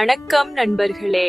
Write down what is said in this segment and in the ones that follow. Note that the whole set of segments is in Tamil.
வணக்கம் நண்பர்களே,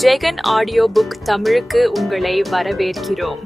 ஜெகன் ஆடியோ புக் தமிழுக்கு உங்களை வரவேற்கிறோம்.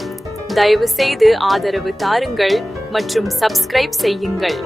தயவு செய்து ஆதரவு தாருங்கள் மற்றும் சப்ஸ்கிரைப் செய்யுங்கள்.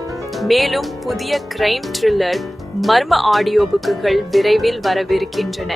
மேலும் புதிய கிரைம் த்ரில்லர் மர்ம ஆடியோ புக்குகள் விரைவில் வரவிருக்கின்றன.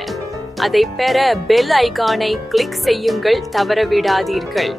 அதை பெற பெல் ஐகானை கிளிக் செய்யுங்கள், தவறவிடாதீர்கள்.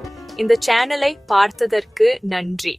இந்த சேனலை பார்த்ததற்கு நன்றி.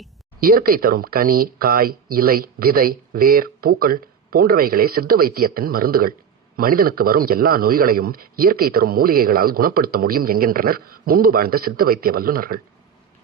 இயற்கை தரும் கனி, காய், இலை, விதை, வேர், பூக்கள் போன்றவைகளே சித்த வைத்தியத்தின் மருந்துகள். மனிதனுக்கு வரும் எல்லா நோய்களையும் இயற்கை தரும் மூலிகைகளால் குணப்படுத்த முடியும் என்கின்றனர் முன்பு வாழ்ந்த சித்த வைத்திய வல்லுநர்கள்.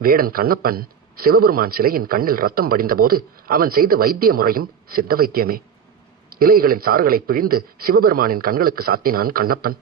வேடன் கண்ணப்பன் சிவபெருமான் சிலையின் கண்ணில் ரத்தம் படிந்த போது அவன் செய்த வைத்திய முறையும் சித்த வைத்தியமே. இலைகளின் சாறுகளை பிழிந்து சிவபெருமானின் கண்களுக்கு சாத்தினான் கண்ணப்பன்.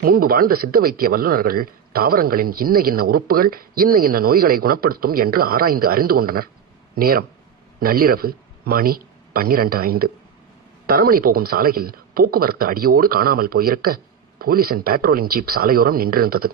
முன்பு வாழ்ந்த சித்த வைத்திய வல்லுநர்கள் தாவரங்களின் இன்ன இன்ன உறுப்புகள் இன்ன இன்ன நோய்களை குணப்படுத்தும் என்று ஆராய்ந்து அறிந்து கொண்டனர். நேரம் நள்ளிரவு மணி 12:05. தரமணி போகும் சாலையில் போக்குவரத்து அடியோடு காணாமல் போயிருக்க போலீசின் பேட்ரோலிங் ஜீப் சாலையோரம் நின்றிருந்தது.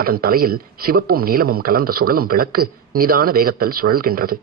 அதன் தலையில் சிவப்பும் நீலமும் கலந்த சுழலும் விளக்கு நிதான வேகத்தில் சுழல்கின்றது.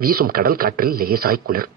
வீசும் கடல் காற்றில் லேசாய் குளிர்.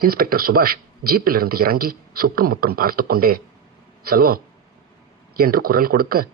இன்ஸ்பெக்டர் சுபாஷ் ஜீப்பிலிருந்து இறங்கி சுற்றும் முற்றும் பார்த்து கொண்டே, செல்வம் என்று குரல் கொடுக்க,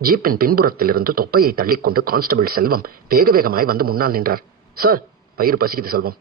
ஜீப்பின் பின்புறத்திலிருந்து தொப்பையை தள்ளிக்கொண்டு கான்ஸ்டபிள் செல்வம் வேக வேகமாய் வந்து முன்னால் நின்றார். சார், வயிறு பசிக்குது செல்வம்.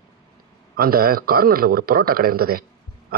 அந்த கார்னர்ல ஒரு பரோட்டா கடை இருந்ததே,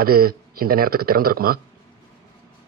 அது இந்த நேரத்துக்கு திறந்திருக்குமா?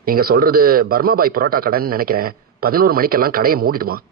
நீங்க சொல்றது பர்மாபாய் பரோட்டா கடைன்னு நினைக்கிறேன். 11 மணிக்கெல்லாம் கடையை மூடிடுவான்.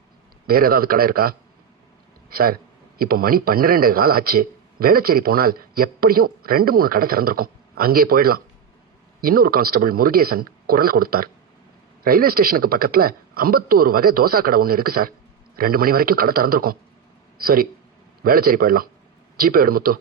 வேற ஏதாவது கடை இருக்கா? சார், இப்போ மணி 12:15 ஆச்சு. வேளச்சேரி போனால் எப்படியும் 2-3 கடை திறந்திருக்கும். அங்கே போயிடலாம். இன்னொரு கான்ஸ்டபிள் முருகேசன் குரல் கொடுத்தார். ரயில்வே ஸ்டேஷனுக்கு பக்கத்துல 51 வகை தோசா கடை ஒன்று இருக்கு சார். 2 மணி வரைக்கும் கடை திறந்திருக்கும். சரி, வேளச்சேரி போயிடலாம். ஜீப்பை எடு முத்து.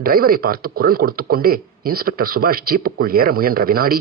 டிரைவரை பார்த்து குரல் கொடுத்து கொண்டே இன்ஸ்பெக்டர் சுபாஷ் ஜீப்புக்குள் ஏற முயன்ற வினாடி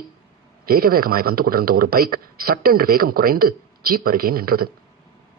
வேக வேகமாய் வந்து கொண்டிருந்த ஒரு பைக் சட்டென்று வேகம் குறைந்து ஜீப் அருகே நின்றது.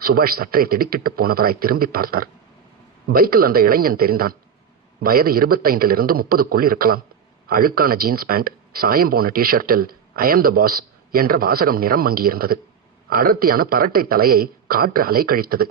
சுபாஷ் சற்றே திடுக்கிட்டு போனவராய் திரும்பி பார்த்தார். பைக்கில் அந்த இளைஞன் தெரிந்தான். வயது 25 to 30 இருக்கலாம். அழுக்கான ஜீன்ஸ் பேண்ட், சாயம் போன டிஷர்ட்டில் ஐ ஆம் த பாஸ் என்ற வாசகம் நிறம் மங்கியிருந்தது. அடர்த்தியான பரட்டை தலையை காற்று அலைக்கழித்தது.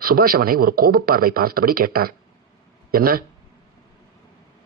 சுபாஷ் அவனை ஒரு கோபப்பார்வை பார்த்தபடி கேட்டார், என்ன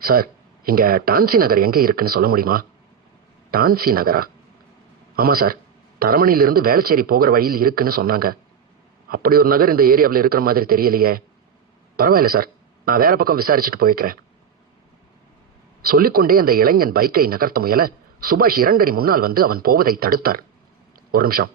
சார், இங்க டான்சி நகர் எங்கே இருக்குன்னு சொல்ல முடியுமா? டான்சி நகரா? ஆமா சார், தரமணியிலிருந்து வேளச்சேரி போகிற வழியில் இருக்குன்னு சொன்னாங்க. அப்படி ஒரு நகர் இந்த ஏரியாவில் இருக்கிற மாதிரி தெரியலையே. பரவாயில்ல சார், நான் வேற பக்கம் விசாரிச்சுட்டு போய்க்கிறேன். சொல்லிக்கொண்டே அந்த இளைஞன் பைக்கை நகர்த்த முயல சுபாஷ் 2 அடி முன்னால் வந்து அவன் போவதை தடுத்தார். ஒரு நிமிஷம்.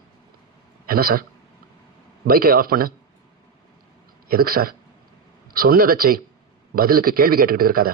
என்ன சார்? பைக்கை ஆஃப் பண்ணு. எதுக்கு சார்? சொன்னதை செய், பதிலுக்கு கேள்வி கேட்டுக்கிட்டு இருக்காத.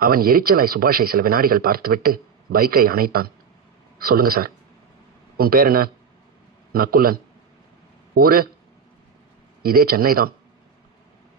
அவன் எரிச்சலாய் சுபாஷை சில வினாடிகள் பார்த்துவிட்டு பைக்கை அணைத்தான். சொல்லுங்க சார், உன் பேர் என்ன? நக்குலன். ஊரு? இதே சென்னை தான்.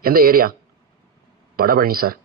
எந்த ஏரியா? வடபழனி சார்.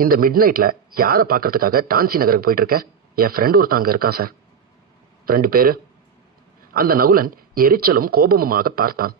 இந்த மிட் நைட்ல யாரை பார்க்கறதுக்காக டான்சி நகருக்கு போயிட்டு இருக்க? என் ஃப்ரெண்டு ஒருத்தாங்க இருக்கான் சார். ஃப்ரெண்டு பேரு? அந்த நகுலன் எரிச்சலும் கோபமுமாக பார்த்தான்.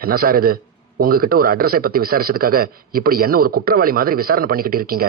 என்ன சார் இது, உங்ககிட்ட ஒரு அட்ரஸை பத்தி விசாரிச்சதுக்காக இப்படி என்ன ஒரு குற்றவாளி மாதிரி விசாரணை பண்ணிக்கிட்டு இருக்கீங்க?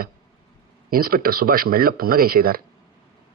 இன்ஸ்பெக்டர் சுபாஷ் மெல்ல புன்னகை செய்தார்.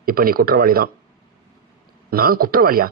இப்ப நீ குற்றவாளி தான். நான் குற்றவாளியா?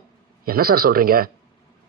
என்ன சார் சொல்றீங்க?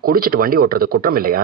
குடிச்சிட்டு வண்டி ஓட்டுறது குற்றம் இல்லையா?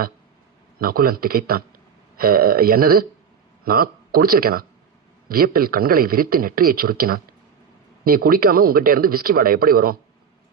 நகுலன் திகைத்தான். என்னது, நான் குடிச்சிருக்கேனா? வியப்பில் கண்களை விரித்து நெற்றியை சுருக்கினான். நீ குடிக்காம உங்ககிட்ட இருந்து விஸ்கி வாடை எப்படி வரும்?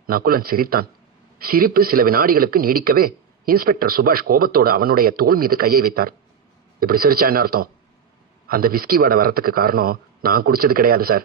நகுலன் சிரித்தான். சிரிப்பு சில வினாடிகளுக்கு நீடிக்கவே இன்ஸ்பெக்டர் சுபாஷ் கோபத்தோடு அவனுடைய தோள் மீது கையை வைத்தார். இப்படி சிரிச்சா என்ன அர்த்தம்? அந்த விஸ்கி வாடை வரத்துக்கு காரணம் நான் குடிச்சது கிடையாது சார்.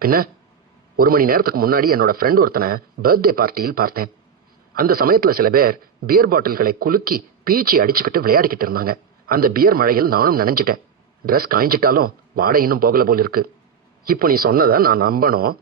பின்ன 1 மணி நேரத்துக்கு முன்னாடி என்னோட ஃப்ரெண்ட் ஒருத்தனை பர்த்டே பார்ட்டியில் பார்த்தேன். அந்த சமயத்துல சில பேர் பியர் பாட்டில்களை குலுக்கி பீச்சி அடிச்சுக்கிட்டு விளையாடிக்கிட்டு இருந்தாங்க. அந்த பியர் மழையில் நானும் நனைஞ்சிட்டேன். ட்ரெஸ் காய்ஞ்சிட்டாலும் வாடை இன்னும் போகல போல் இருக்கு. இப்போ நீ சொன்னதை நான் நம்பணும்.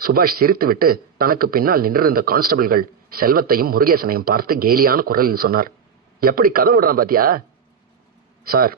சுபாஷ் சிரித்து விட்டு தனக்கு பின்னால் நின்றிருந்த கான்ஸ்டபிள்கள் செல்வத்தையும் முருகேசனையும் பார்த்து கேலியான குரலில் சொன்னார். எப்படி கதை விடுறான் பாத்தியா? சார்,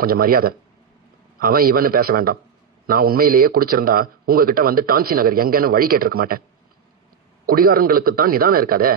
கொஞ்சம் மரியாதை. அவன் இவன்னு பேச வேண்டாம். நான் உண்மையிலேயே குடிச்சிருந்தா உங்ககிட்ட வந்து டான்சி நகர் எங்கன்னு வழி கேட்டிருக்க மாட்டேன். குடிகாரங்களுக்கு தான் நிதானம் இருக்காதே.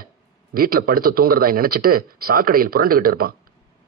வீட்டுல படுத்து தூங்குறதாய் நினைச்சிட்டு சாக்கடையில் புரண்டுகிட்டு இருப்பான்.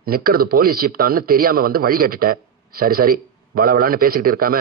நிக்கிறது போலீஸ் ஜீப் தான்னு தெரியாம வந்து வழி கேட்டுட்ட. சரி சரி, வளவளான்னு பேசிக்கிட்டு இருக்காம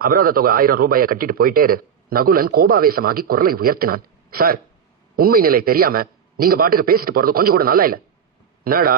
அபராத தொகை 1000 ரூபாயை கட்டிட்டு போயிட்டே இரு. நகுலன் கோபாவேசமாகி குரலை உயர்த்தினான். சார், உண்மை நிலை தெரியாம நீங்க பாட்டுக்கு பேசிட்டு போறது கொஞ்சம் கூட நல்லா இல்ல. என்னடா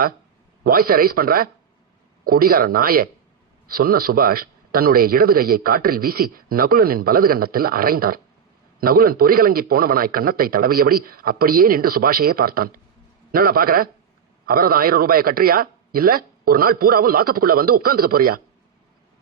வாய்ஸை ரைஸ் பண்ற? குடிகார நாயே, சொன்ன சுபாஷ் தன்னுடைய இடது கையை காற்றில் வீசி நகுலனின் வலது கன்னத்தில் அறைந்தார். நகுலன் பொறிகலங்கி போனவனாய் கன்னத்தை தடவியபடி அப்படியே நின்று சுபாஷையே பார்த்தான். என்னடா பாக்குற? அவரது 1000 ரூபாயை கட்டுறியா, இல்ல ஒரு நாள் பூராவும் லாக்கப்புக்குள்ள வந்து உட்காந்துக்க போறியா?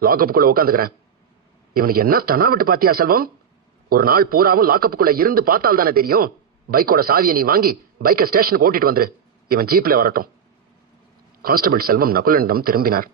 லாக்கப்புக்குள்ள உட்காந்துக்கிறேன். இவனுக்கு என்ன தனா விட்டு பாத்தியா செல்வம்? ஒரு நாள் பூராவும் லாக்கப்புக்குள்ள இருந்து பார்த்தால் தானே தெரியும். பைக்கோட சாவியை நீ வாங்கி பைக்கை ஸ்டேஷனுக்கு ஓட்டிட்டு வந்துரு. இவன் ஜீப்ல வரட்டும். கான்ஸ்டபிள் செல்வம் நகுலனிடம் திரும்பினார்.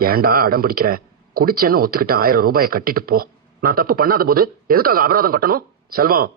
ஏண்டா அடம் பிடிக்கிற? குடிச்சேன்னு ஒத்துக்கிட்டு 1000 ரூபாயை கட்டிட்டு போ. நான் தப்பு பண்ணாத போது எதுக்காக அபராதம் கட்டணும்? செல்வம்,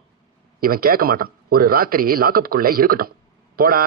இவன் கேட்க மாட்டான். ஒரு ராத்திரி லாக்கப்புக்குள்ள இருக்கட்டும். போடா,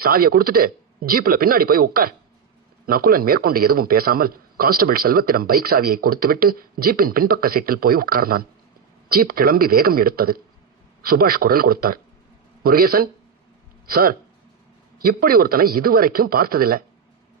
சாவியை கொடுத்துட்டு ஜீப்ல பின்னாடி போய் உட்கார். நகுலன் மேற்கொண்டு எதுவும் பேசாமல் கான்ஸ்டபிள் செல்வத்திடம் பைக் சாவியை கொடுத்துவிட்டு ஜீப்பின் பின்பக்க சீட்டில் போய் உட்கார்ந்தான். ஜீப் கிளம்பி வேகம் எடுத்தது. சுபாஷ் குரல் கொடுத்தார். முருகேசன் சார், இப்படி ஒருத்தனை இதுவரைக்கும் பார்த்ததில்லை.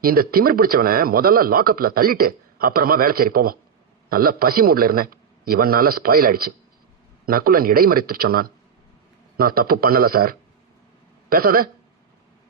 இந்த திமிர் பிடிச்சவனை முதல்ல லாக்அப்ல தள்ளிட்டு அப்புறமா வேலைச்சேரி போவோம். நல்ல பசி மூட்ல இருந்தேன், இவனால ஸ்பாயில் ஆயிடுச்சு. நகுலன் இடைமறித்து சொன்னான். நான் தப்பு பண்ணல சார். பேசாத.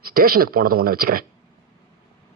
ஸ்டேஷனுக்கு போனதும் உன்னை வச்சுக்கிறேன்.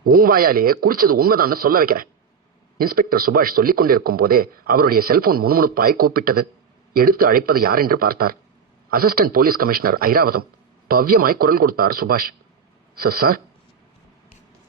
உன் வாயாலேயே குடிச்சது உண்மைதான்னு சொல்ல வைக்கிறேன். இன்ஸ்பெக்டர் சுபாஷ் சொல்லிக் கொண்டிருக்கும் போதே அவருடைய செல்போன் முணுமுணுப்பாய் கூப்பிட்டது. எடுத்து அழைப்பது யார் என்று பார்த்தார். Assistant police commissioner Airavatham. பவ்யமாய் குரல் கொடுத்தார் சுபாஷ். சார்.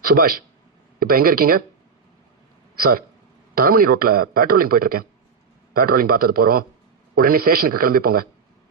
சுபாஷ், இப்ப எங்க இருக்கீங்க? சார், தரமணி ரோட்ல பேட்ரோலிங் போயிட்டு இருக்கேன். பேட்ரோலிங் பார்த்தது போறோம், உடனே ஸ்டேஷனுக்கு கிளம்பி போங்க.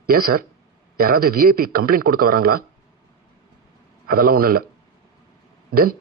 ஏன் சார், யாராவது விஐபி கம்ப்ளைண்ட் கொடுக்க வராங்களா? அதெல்லாம் ஒண்ணும் இல்ல. தென்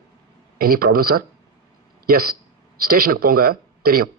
எனி ப்ராப்ளம் சார்? எஸ், ஸ்டேஷனுக்கு போங்க, தெரியும்.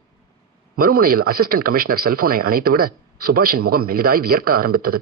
மறுமுனையில் அசிஸ்டன்ட் கமிஷனர் செல்போனை அணைத்துவிட சுபாஷின் முகம் மெலிதாய் வியர்க்க ஆரம்பித்தது.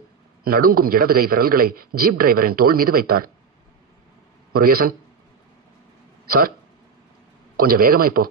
நடுங்கும் இடதுகை விரல்களை ஜீப் டிரைவரின் தோள் மீது வைத்தார். முருகேசன் சார், கொஞ்சம் வேகமாய் போ.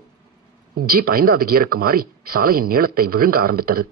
ஜீப் 5வது கியருக்கு மாறி சாலையின் நீளத்தை விழுங்க ஆரம்பித்தது.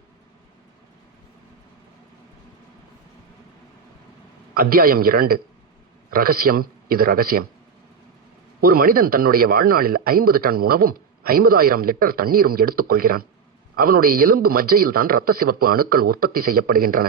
அத்தியாயம் 2. ரகசியம். இது ரகசியம். ஒரு மனிதன் தன்னுடைய வாழ்நாளில் 50 டன் உணவும் 50,000 லிட்டர் தண்ணீரும் எடுத்துக் கொள்கிறான். அவனுடைய எலும்பு மஜ்ஜையில் தான் இரத்த சிவப்பு அணுக்கள் உற்பத்தி செய்யப்படுகின்றன.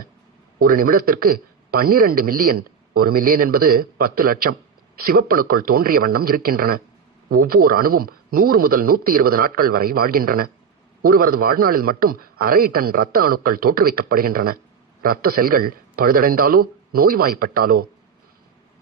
ஒரு நிமிடத்திற்கு 12 மில்லியன், 1 மில்லியன் என்பது 10 லட்சம் சிவப்பணுக்கள் தோன்றிய வண்ணம் இருக்கின்றன. ஒவ்வொரு அணுவும் 100 முதல் 120 நாட்கள் வரை வாழ்கின்றன. ஒருவரது வாழ்நாளில் மட்டும் 1/2 டன் இரத்த அணுக்கள் தோற்றுவிக்கப்படுகின்றன. இரத்த செல்கள் பழுதடைந்தாலோ நோய்வாய்ப்பட்டாலோ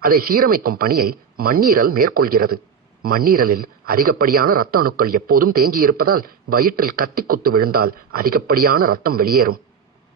அதை சீரமைக்கும் பணியை மண்ணீரல் மேற்கொள்கிறது. மண்ணீரலில் அதிகப்படியான இரத்த அணுக்கள் எப்போதும் தேங்கியிருப்பதால் வயிற்றில் கத்தி குத்து விழுந்தால் அதிகப்படியான ரத்தம் வெளியேறும்.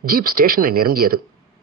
ஜீப் ஸ்டேஷனை நெருங்கியது.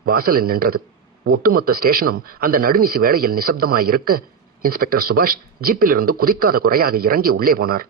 வாசலில் நின்றது. ஒட்டுமொத்த ஸ்டேஷனும் அந்த நடுநிசி வேளையில் நிசப்தமாயிருக்க இன்ஸ்பெக்டர் சுபாஷ் ஜீப்பிலிருந்து குதிக்காத குறையாக இறங்கி உள்ளே போனார்.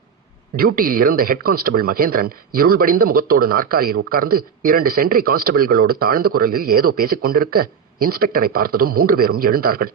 டியூட்டியில் இருந்த ஹெட் கான்ஸ்டபிள் மகேந்திரன் இருள் படிந்த முகத்தோடு நாற்காலியில் உட்கார்ந்து 2 சென்ட்ரி கான்ஸ்டபிள்களோடு தாழ்ந்த குரலில் ஏதோ பேசிக் கொண்டிருக்க இன்ஸ்பெக்டரை பார்த்ததும் 3 பேரும் எழுந்தார்கள்.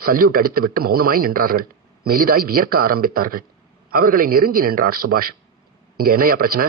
சல்யூட் அடித்துவிட்டு மௌனமாய் நின்றார்கள். மெலிதாய் வியர்க்க ஆரம்பித்தார்கள். அவர்களை நெருங்கி நின்றார் சுபாஷ். இங்க என்னையா பிரச்சனை?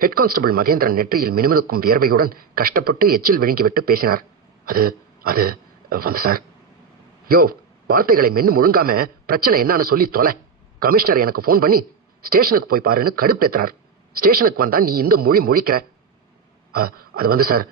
ஹெட் கான்ஸ்டபிள் மகேந்திரன் நெற்றியில் மினுமினுக்கும் வியர்வையுடன் கஷ்டப்பட்டு எச்சில் விழுங்கிவிட்டு பேசினார். அது அது வந்து சார். யோ, வார்த்தைகளை மென்னு முழுங்காம பிரச்சனை என்னன்னு சொல்லி தொலை. கமிஷனர் எனக்கு போன் பண்ணி ஸ்டேஷனுக்கு போய் பாருன்னு கடுப்பேத்துறார். ஸ்டேஷனுக்கு வந்தா நீ இந்த மொழி முழிக்கிற. அது வந்து சார்,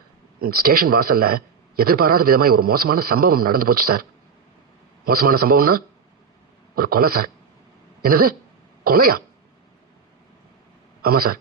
ஸ்டேஷன் வாசல்ல எதிர்பாராத விதமாய் ஒரு மோசமான சம்பவம் நடந்து போச்சு சார். மோசமான சம்பவம்னா? ஒரு கொலை சார். என்னது, கொலையா? ஆமா சார்.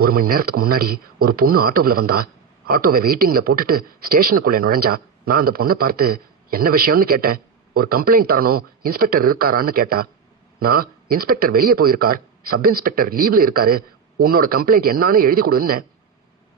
1 மணி நேரத்துக்கு முன்னாடி ஒரு பொண்ணு ஆட்டோவில் வந்தா. ஆட்டோவை வெயிட்டிங்ல போட்டுட்டு ஸ்டேஷனுக்குள்ளே நுழைஞ்சா. நான் அந்த பொண்ணை பார்த்து என்ன விஷயம்னு கேட்டேன். ஒரு கம்ப்ளைண்ட் தரணும், இன்ஸ்பெக்டர் இருக்காரான்னு கேட்டா. நான் இன்ஸ்பெக்டர் வெளியே போயிருக்கார், சப் இன்ஸ்பெக்டர் லீவ்ல இருக்காரு, உன்னோட கம்ப்ளைண்ட் என்னான்னு எழுதி கொடுன்னு.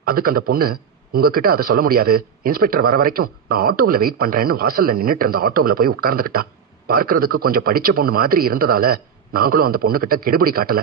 அதுக்கு அந்த பொண்ணு, உங்ககிட்ட அதை சொல்ல முடியாது, இன்ஸ்பெக்டர் வர வரைக்கும் நான் ஆட்டோவில் வெயிட் பண்றேன்னு வாசல்ல நின்னுட்டு இருந்த ஆட்டோவில் போய் உட்கார்ந்துக்கிட்டா. பார்க்கறதுக்கு கொஞ்சம் படிச்ச பொண்ணு மாதிரி இருந்ததால நாங்களும் அந்த பொண்ணு கிட்ட கெடுபிடி காட்டல.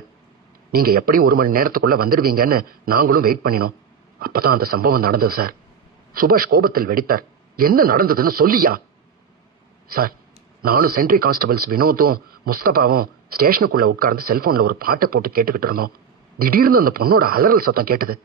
நீங்க எப்படியும் 1 மணி நேரத்துக்குள்ள வந்துடுவீங்கன்னு நாங்களும் வெயிட் பண்ணினோம். அப்பதான் அந்த சம்பவம் நடந்தது சார். சுபாஷ் கோபத்தில் வெடித்தார். என்ன நடந்ததுன்னு சொல்லியா? சார், நானும் சென்ட்ரி கான்ஸ்டபிள்ஸ் வினோத்தும் முஸ்தபாவும் ஸ்டேஷனுக்குள்ள உட்கார்ந்து செல்போன்ல ஒரு பாட்டை போட்டு கேட்டுக்கிட்டு இருந்தோம். திடீர்னு அந்த பொண்ணோட அலறல் சத்தம் கேட்டது.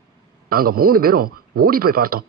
நாங்க 3 பேரும் ஓடி போய் பார்த்தோம்.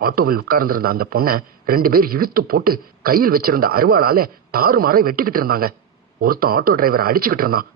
ஆட்டோவில் உட்கார்ந்திருந்த அந்த பொண்ணை 2 பேர் இழுத்து போட்டு கையில் வச்சிருந்த அருவாளால தாறுமாறை வெட்டிக்கிட்டு இருந்தாங்க. ஒருத்தன் ஆட்டோ டிரைவரை அடிச்சுக்கிட்டு இருந்தான்.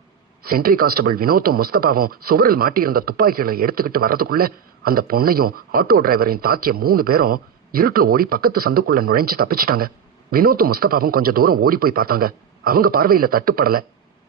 சென்ட்ரி கான்ஸ்டபிள் வினோத்தும் முஸ்தபாவும் சுவரில் மாட்டியிருந்த துப்பாக்கிகளை எடுத்துக்கிட்டு வர்றதுக்குள்ள அந்த பொண்ணையும் ஆட்டோ டிரைவரையும் தாக்கிய 3 பேரும் இருட்டுல ஓடி பக்கத்து சந்துக்குள்ள நுழைஞ்சு தப்பிச்சிட்டாங்க. வினோத்தும் முஸ்தபாவும் கொஞ்சம் தூரம் ஓடி போய் பார்த்தாங்க. அவங்க பார்வையில தட்டுப்படல.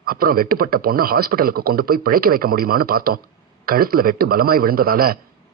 அப்புறம் வெட்டுப்பட்ட பொண்ணை ஹாஸ்பிட்டலுக்கு கொண்டு போய் பிழைக்க வைக்க முடியுமான்னு பார்த்தோம். கழுத்துல வெட்டு பலமாய் விழுந்ததால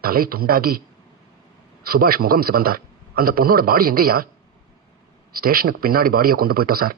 தலை துண்டாகி சுபாஷ் முகம் சிவந்தார். அந்த பொண்ணோட பாடி எங்கயா? ஸ்டேஷனுக்கு பின்னாடி பாடியை கொண்டு போயிட்டோம் சார்.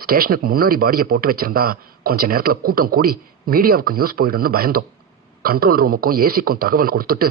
ஸ்டேஷனுக்கு முன்னாடி பாடியை போட்டு வச்சிருந்தா கொஞ்ச நேரத்துல கூட்டம் கூடி மீடியாவுக்கு நியூஸ் போயிடும்னு பயந்தோம். கண்ட்ரோல் ரூமுக்கும் ஏசிக்கும் தகவல் கொடுத்துட்டு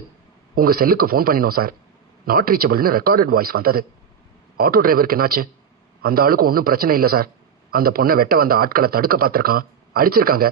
உங்க செல்லுக்கு ஃபோன் பண்ணினோம் சார். நாட் ரீச்சபிள்னு ரெக்கார்டட் வாய்ஸ் வந்தது. ஆட்டோ டிரைவருக்கு என்னாச்சு? அந்த ஆளுக்கு ஒன்றும் பிரச்சனை இல்லை சார். அந்த பொண்ணை வெட்ட வந்த ஆட்களை தடுக்க பார்த்திருக்கான், அடிச்சிருக்காங்க.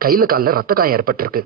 கையில காலில் ரத்த காயம் ஏற்பட்டிருக்கு.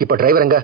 இப்ப டிரைவர் எங்க?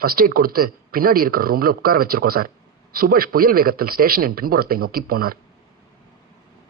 ஃபர்ஸ்ட் எய்ட் கொடுத்து பின்னாடி இருக்கிற ரூம்ல உட்கார வச்சிருக்கோம் சார். சுபாஷ் புயல் வேகத்தில் ஸ்டேஷனின் பின்புறத்தை நோக்கி போனார்.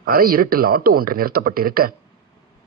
அரை இருட்டில் ஆட்டோ ஒன்று நிறுத்தப்பட்டு இருக்க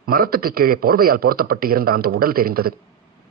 மரத்துக்கு கீழே போர்வையால் போர்த்தப்பட்டு இருந்த அந்த உடல் தெரிந்தது.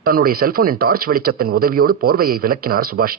தன்னுடைய செல்போனின் டார்ச் வெளிச்சத்தின் உதவியோடு போர்வையை விலக்கினார் சுபாஷ்.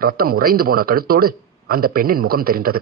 ரத்தம் உறைந்து போன கழுத்தோடு அந்த பெண்ணின் முகம் தெரிந்தது.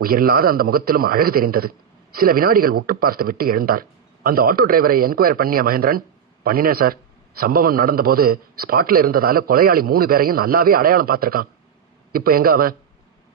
உயிரில்லாத அந்த முகத்திலும் அழகு தெரிந்தது. சில வினாடிகள் உற்று பார்த்து விட்டு எழுந்தார். அந்த ஆட்டோ டிரைவரை என்கொயர் பண்ணிய மகேந்திரன்? பண்ணினேன் சார். சம்பவம் நடந்த போது ஸ்பாட்ல இருந்ததால கொலையாளி 3 பேரையும் நல்லாவே அடையாளம் பார்த்திருக்கான். இப்ப எங்க அவன்?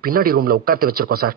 பின்னாடி ரூம்ல உட்கார்த்து வச்சிருக்கோம் சார்.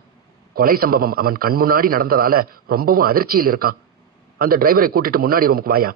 கொலை சம்பவம் அவன் கண் முன்னாடி நடந்ததால ரொம்பவும் அதிர்ச்சியில் இருக்கான். அந்த டிரைவரை கூட்டிட்டு முன்னாடி ரூமுக்கு வாயா.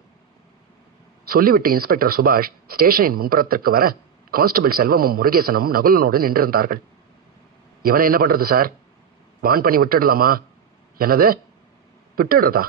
சொல்லிவிட்டு இன்ஸ்பெக்டர் சுபாஷ் ஸ்டேஷனின் முன்புறத்திற்கு வர கான்ஸ்டபிள் செல்வமும் முருகேசனும் நகுலனோடு நின்றிருந்தார்கள். இவனை என்ன பண்றது சார்? வான் பண்ணி விட்டுடலாமா? என்னது விட்டுடுறதா?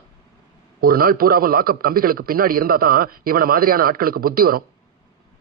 ஒரு நாள் பூராவும் லாக்அப் கம்பிகளுக்கு பின்னாடி இருந்தா தான் இவனை மாதிரியான ஆட்களுக்கு புத்தி வரும்.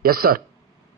எஸ் சார்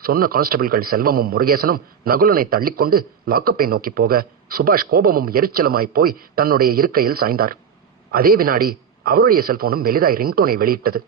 சொன்ன கான்ஸ்டபிள்கள் செல்வமும் முருகேசனும் நகுலனை தள்ளிக்கொண்டு லாக்கப்பை நோக்கி போக சுபாஷ் கோபமும் எரிச்சலுமாய் போய் தன்னுடைய இருக்கையில் சாய்ந்தார். அதே வினாடி அவருடைய செல்போனும் மெலிதாய் ரிங்டோனை வெளியிட்டது.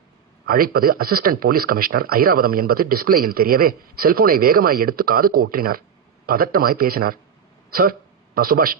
அழைப்பது அசிஸ்டன்ட் போலீஸ் கமிஷனர் ஐராவதம் என்பது டிஸ்பிளேயில் தெரியவே செல்போனை வேகமாய் எடுத்து காதுக்கு ஒற்றினார். பதட்டமாய் பேசினார். சார், நான் சுபாஷ்.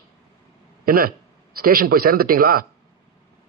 என்ன, ஸ்டேஷன் போய் சேர்ந்துட்டீங்களா?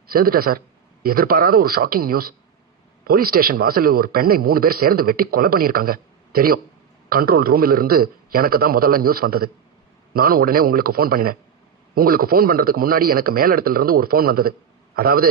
சேர்ந்துட்டேன் சார். எதிர்பாராத ஒரு ஷாக்கிங் நியூஸ். போலீஸ் ஸ்டேஷன் வாசலில் ஒரு பெண்ணை 3 பேர் சேர்ந்து வெட்டி கொலை பண்ணியிருக்காங்க. தெரியும். கண்ட்ரோல் ரூமில் இருந்து எனக்கு தான் முதல்ல நியூஸ் வந்தது. நானும் உடனே உங்களுக்கு ஃபோன் பண்ணினேன். உங்களுக்கு ஃபோன் பண்றதுக்கு முன்னாடி எனக்கு மேலிடத்துல இருந்து ஒரு ஃபோன் வந்தது. அதாவது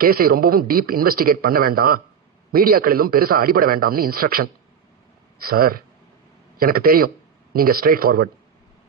கேஸை ரொம்பவும் டீப் இன்வெஸ்டிகேட் பண்ண வேண்டாம், மீடியாக்களிலும் பெருசா அடிபட வேண்டாம்னு இன்ஸ்ட்ரக்ஷன். சார், எனக்கு தெரியும் நீங்க ஸ்ட்ரெயிட் ஃபார்வர்ட்.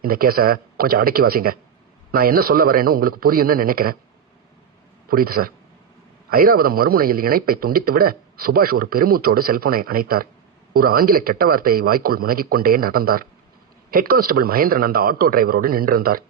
இந்த கேஸை கொஞ்சம் அடக்கி வாசிங்க. நான் என்ன சொல்ல வரேன்னு உங்களுக்கு புரியும்னு நினைக்கிறேன். புரியுது சார். ஐராவதம் மறுமுனையில் இணைப்பை துண்டித்து விட சுபாஷ் ஒரு பெருமூச்சோடு செல்போனை அணைத்தார். ஒரு ஆங்கில கெட்ட வார்த்தையை வாய்க்குள் முனகிக் கொண்டே நடந்தார். ஹெட் கான்ஸ்டபிள் மகேந்திரன் அந்த ஆட்டோ டிரைவரோடு நின்றிருந்தார்.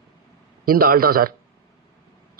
இந்த ஆள் தான் சார்.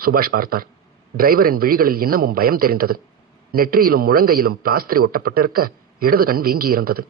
சுபாஷ் பார்த்தார். டிரைவரின் விழிகளில் இன்னமும் பயம் தெரிந்தது. நெற்றியிலும் முழங்கையிலும் பிளாஸ்திரி ஒட்டப்பட்டிருக்க இடது கண் வீங்கி இருந்தது.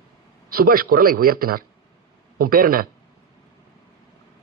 சுபாஷ் குரலை உயர்த்தினார். உன் பேர் என்ன?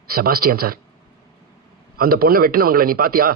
செபாஸ்டியன் சார். அந்த பொண்ணை வெட்டினவங்களை நீ பாத்தியா?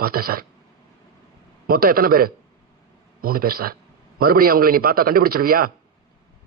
பார்த்தேன் சார். மொத்தம் எத்தனை பேரு? 3 பேர் சார். மறுபடியும் அவங்களை நீ பார்த்தா கண்டுபிடிச்சிடுவியா?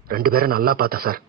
2 பேரை நல்லா பார்த்தா சார்.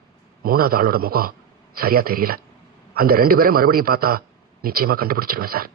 3வது ஆளோட முகம் சரியா தெரியல. அந்த 2 பேரை மறுபடியும் பார்த்தா நிச்சயமா கண்டுபிடிச்சிடுவேன் சார்.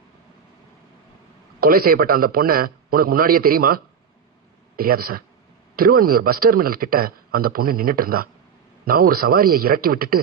கொலை செய்யப்பட்ட அந்த பொண்ணை உனக்கு முன்னாடியே தெரியுமா? தெரியாது சார். திருவன்மியூர் பஸ் டெர்மினல் கிட்ட அந்த பொண்ணு நின்னுட்டு இருந்தா. நான் ஒரு சவாரியை இறக்கி விட்டுட்டு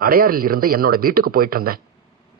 அடையாறில் இருந்து என்னோட வீட்டுக்கு போயிட்டு இருந்தேன்.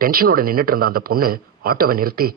டென்ஷனோட நின்னுட்டு இருந்த அந்த பொண்ணு ஆட்டோவை நிறுத்தி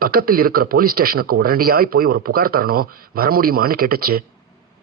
பக்கத்தில் இருக்கிற போலீஸ் ஸ்டேஷனுக்கு உடனடியாய் போய் ஒரு புகார் தரணும், வர முடியுமான்னு கேட்டுச்சு.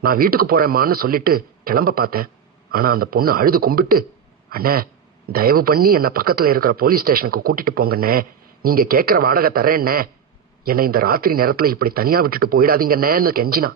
நான் வீட்டுக்கு போறேம்மான்னு சொல்லிட்டு கிளம்ப பார்த்தேன். ஆனா அந்த பொண்ணு அழுது கும்பிட்டு, அண்ணே தயவு பண்ணி என்ன பக்கத்துல இருக்கிற போலீஸ் ஸ்டேஷனுக்கு கூட்டிட்டு போங்கண்ணே, நீங்க கேட்கிற வாடகை தரேன்னே, என்னை இந்த ராத்திரி நேரத்துல இப்படி தனியா விட்டுட்டு போயிடாதீங்கன்னு கெஞ்சினா.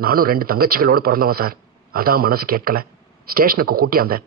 நானும் 2 தங்கச்சிகளோடு பிறந்தவன் சார். அதான் மனசு கேட்கல, ஸ்டேஷனுக்கு கூட்டியாந்தேன்.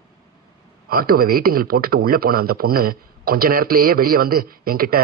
ஆட்டோவை வெயிட்டிங்கில் போட்டுட்டு உள்ள போன அந்த பொண்ணு கொஞ்ச நேரத்திலேயே வெளியே வந்து என்கிட்ட,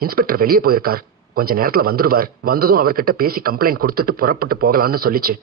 இன்ஸ்பெக்டர் வெளியே போயிருக்கார், கொஞ்ச நேரத்துல வந்துடுவார், வந்ததும் அவர்கிட்ட பேசி கம்ப்ளைண்ட் கொடுத்துட்டு புறப்பட்டு போகலான்னு சொல்லிச்சு.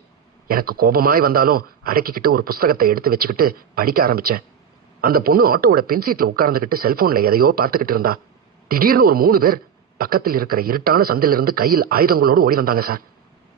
எனக்கு கோபமாய் வந்தாலும் அடக்கிக்கிட்டு ஒரு புஸ்தகத்தை எடுத்து வச்சுக்கிட்டு படிக்க ஆரம்பிச்சேன். அந்த பொண்ணு ஆட்டோவோட பின்சீட்ல உட்கார்ந்துகிட்டு செல்போன்ல எதையோ பார்த்துக்கிட்டு இருந்தா. திடீர்னு ஒரு 3 பேர் பக்கத்தில் இருக்கிற இருட்டான சந்திலிருந்து கையில் ஆயுதங்களோடு ஓடி வந்தாங்க சார்.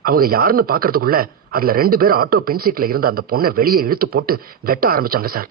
அவங்க யாருன்னு பாக்குறதுக்குள்ள அதுல 2 பேர் ஆட்டோ பின்சீட்ல இருந்த அந்த பொண்ணை வெளியே இழுத்து போட்டு வெட்ட ஆரம்பிச்சாங்க சார்.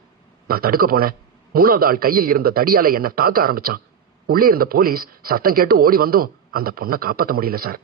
நான் தடுக்க போனேன். 3வது ஆள் கையில் இருந்த தடியால என்ன தாக்க ஆரம்பிச்சான். உள்ளே இருந்த போலீஸ் சத்தம் கேட்டு ஓடி வந்தும் அந்த பொண்ணை காப்பாற்ற முடியல சார்.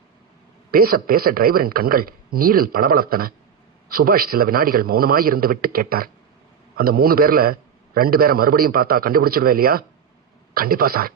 பேச பேச டிரைவரின் கண்கள் நீரில் பளபளத்தன. சுபாஷ் சில வினாடிகள் மௌனமாய் இருந்து விட்டு கேட்டார். அந்த 3 பேர்ல 2 பேரை மறுபடியும் பார்த்தா கண்டுபிடிச்சிடுவே இல்லையா? கண்டிப்பா சார்.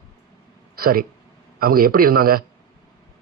சரி, அவங்க எப்படி இருந்தாங்க?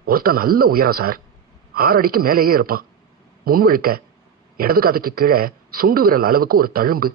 ஒருத்தன் நல்ல உயரம் சார், 6 அடிக்கு மேலேயே இருப்பான். முன்வழுக்க இடது காதுக்கு கீழே சுண்டு விரல் அளவுக்கு ஒரு தழும்பு.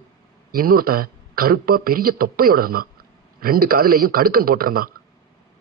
இன்னொருத்தன் கருப்பா பெரிய தொப்பையோட இருந்தான். 2 காதுலையும் கடுக்கன் போட்டிருந்தான்.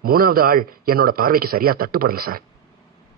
3வது ஆள் என்னோட பார்வைக்கு சரியா தட்டுப்படல சார்.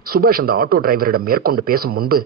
சுபாஷ் அந்த ஆட்டோ டிரைவரிடம் மேற்கொண்டு பேசும் முன்பு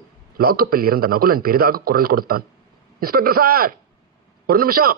லாக்கப்பில் இருந்த நகுலன் பெரிதாக குரல் கொடுத்தான். இன்ஸ்பெக்டர் சார், ஒரு நிமிஷம்.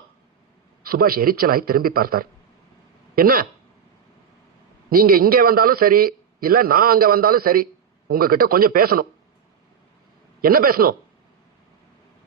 சுபாஷ் எரிச்சலாய் திரும்பி பார்த்தார். என்ன? நீங்க இங்கே வந்தாலும் சரி, இல்ல நான் அங்க வந்தாலும் சரி, உங்ககிட்ட கொஞ்சம் பேசணும். என்ன பேசணும்?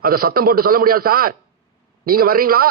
அத சத்தம் போட்டு சொல்ல முடியாது சார். நீங்க வர்றீங்களா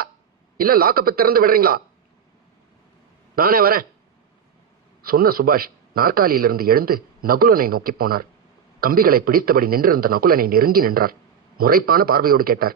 இல்ல லாக்கப் திறந்து விடுறீங்களா? நானே வரேன் சொன்ன சுபாஷ் நாற்காலியிலிருந்து எழுந்து நகுலனை நோக்கி போனார். கம்பிகளை பிடித்தபடி நின்றிருந்த நகுலனை நெருங்கி நின்றார். முறைப்பான பார்வையோடு கேட்டார்.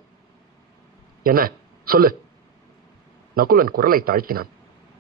என்ன சொல்லு? நகுலன் குரலை தாழ்த்தினான்.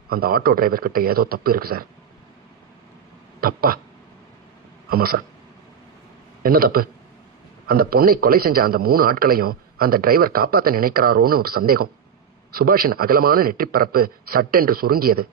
அந்த ஆட்டோ டிரைவர் கிட்ட ஏதோ தப்பு இருக்கு சார். தப்பா? ஆமா சார். என்ன தப்பு? அந்த பொண்ணை கொலை செஞ்ச அந்த 3 ஆட்களையும் அந்த டிரைவர் காப்பாத்த நினைக்கிறாரோன்னு ஒரு சந்தேகம். சுபாஷின் அகலமான நெற்றிப்பரப்பு சட்டென்று சுருங்கியது.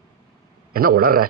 என்ன உளர்ற?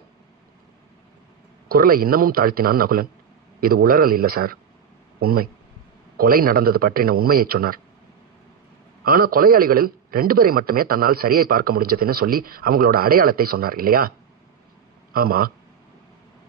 குரலை இன்னமும் தாழ்த்தினான் நகுலன். இது உளறல் இல்ல சார், உண்மை. கொலை நடந்தது பற்றின உண்மையை சொன்னார். ஆனா கொலையாளிகளில் 2 பேரை மட்டுமே தன்னால் சரியை பார்க்க முடிஞ்சதுன்னு சொல்லி அவங்களோட அடையாளத்தை சொன்னார் இல்லையா? ஆமா,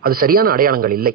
அது சரியான அடையாளங்கள் இல்லை.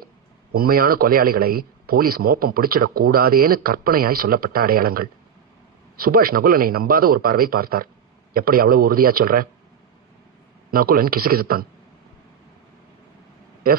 உண்மையான கொலையாளிகளை போலீஸ் மோப்பம் பிடிச்சிடக் கூடாதேன்னு கற்பனையாய் சொல்லப்பட்ட அடையாளங்கள். சுபாஷ் நகுலனை நம்பாத ஒரு பார்வை பார்த்தார். எப்படி அவ்வளவு உறுதியா சொல்ற? நகுலன் கிசுகிசுத்தான்.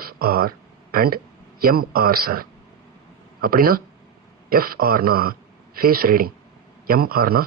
FR and MR sir. அப்படின்னா FRனா ஃபேஸ் ரீடிங், MRனா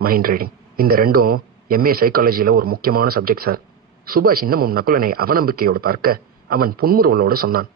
மைண்ட் ரீடிங். இந்த ரெண்டும் MA சைக்காலஜியில ஒரு முக்கியமான சப்ஜெக்ட் சார். சுபாஷ் இன்னமும் நகுலனை அவநம்பிக்கையோடு பார்க்க அவன் புன்முறுவலோடு சொன்னான்.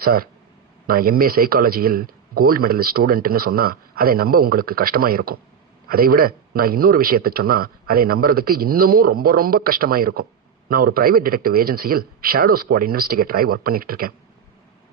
சார், நான் MA சைக்காலஜியில் கோல்டு மெடல் ஸ்டூடெண்ட்னு சொன்னா அதை நம்ப உங்களுக்கு கஷ்டமா இருக்கும். அதை விட நான் இன்னொரு விஷயத்தை சொன்னா அதை நம்புறதுக்கு இன்னமும் ரொம்ப ரொம்ப கஷ்டமா இருக்கும். நான் ஒரு பிரைவேட் டிடெக்டிவ் ஏஜென்சியில் ஷேடோ ஸ்குவாட் இன்வெஸ்டிகேட்டராய் ஒர்க் பண்ணிட்டு இருக்கேன்.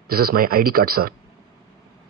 This is my ID card sir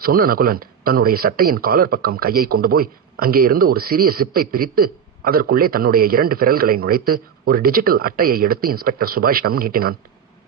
சொன்ன நகுலன் தன்னுடைய சட்டையின் காலர் பக்கம் கையை கொண்டு போய் அங்கே இருந்து ஒரு சிறிய ஜிப்பை பிரித்து அதற்குள்ளே தன்னுடைய 2 விரல்களை நுழைத்து ஒரு டிஜிட்டல் அட்டையை எடுத்து இன்ஸ்பெக்டர் சுபாஷிடம் நீட்டினான்.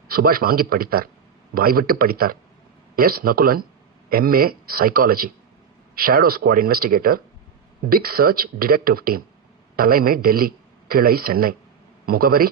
சுபாஷ் வாங்கி படித்தார். வாய்விட்டு படித்தார். S Nakulan, MA psychology, shadow squad investigator, big search detective team, தலைமை டெல்லி, கிளை சென்னை, முகவரி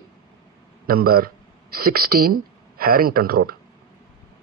நம்பர் 16 ஹேரிங்டன் ரோடு.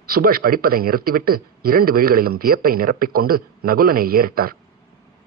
சுபாஷ் படிப்பதை நிறுத்திவிட்டு 2 விழிகளிலும் வியப்பை நிரப்பிக்கொண்டு நகுலனை ஏறிட்டார்.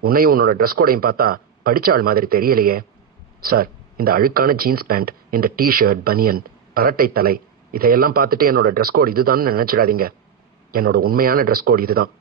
உன்னையும் உன்னோட ட்ரெஸ் கோடையும் பார்த்தா படிச்சாள் மாதிரி தெரியலையே. சார், இந்த அழுக்கான ஜீன்ஸ் பேண்ட், இந்த டிஷர்ட், பனியன், பரட்டை தலை, இதையெல்லாம் பார்த்துட்டு என்னோட ட்ரெஸ் கோட் இதுதான் நினைச்சிடாதீங்க. என்னோட உண்மையான ட்ரெஸ் கோட் இதுதான்.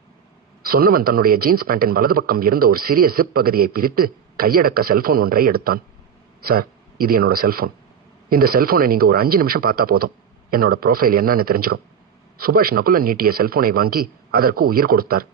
சொன்னவன் தன்னுடைய ஜீன்ஸ் பேண்டின் வலது பக்கம் இருந்த ஒரு சிறிய ஜிப் பகுதியை பிரித்து கையடக்க செல்போன் ஒன்றை எடுத்தான். சார், இது என்னோட செல்போன். இந்த செல்போனை நீங்க ஒரு 5 நிமிஷம் பார்த்தா போதும். என்னோட ப்ரொஃபைல் என்னன்னு தெரிஞ்சிடும். சுபாஷ் நகுலன் நீட்டிய செல்போனை வாங்கி அதற்கு உயிர் கொடுத்தார்.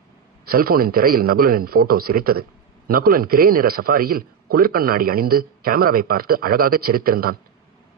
செல்போனின் திரையில் நகுலனின் போட்டோ சிரித்தது. நகுலன் கிரே நிற சஃபாரியில் குளிர்கண்ணாடி அணிந்து கேமராவை பார்த்து அழகாக சிரித்திருந்தான்.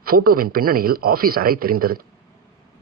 போட்டோவின் பின்னணியில் ஆபீஸ் அறை தெரிந்தது.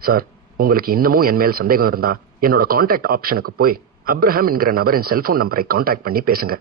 சார், உங்களுக்கு இன்னமும் என் மேல் சந்தேகம் இருந்தா என்னோட கான்டாக்ட் ஆப்ஷனுக்கு போய் அப்ரஹாம் என்கிற நபரின் செல்போன் நம்பரை கான்டாக்ட் பண்ணி பேசுங்க.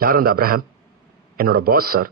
யார் அந்த அப்ரஹாம்? என்னோட boss sir.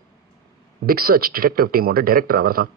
Big search detective டீமோட டைரக்டர் அவர்தான்.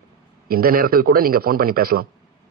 இந்த நேரத்தில் கூட நீங்க போன் பண்ணி பேசலாம்.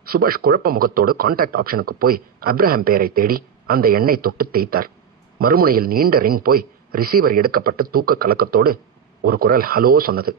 சுபாஷ் குழப்ப முகத்தோடு கான்டாக்ட் ஆப்ஷனுக்கு போய் அப்ரஹாம் பெயரை தேடி அந்த எண்ணை தொட்டு தேய்த்தார். மறுமுனையில் நீண்ட ரிங் போய் ரிசீவர் எடுக்கப்பட்டு தூக்க கலக்கத்தோடு ஒரு குரல் ஹலோ சொன்னது.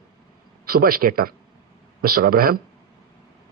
சுபாஷ் கேட்டார். Mister Abraham?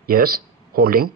Yes, holding.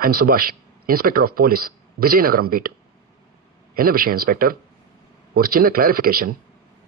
I'm சுபாஷ், inspector of police, Vizianagaram beat. என்ன விஷயம் இன்ஸ்பெக்டர்? ஒரு சின்ன clarification.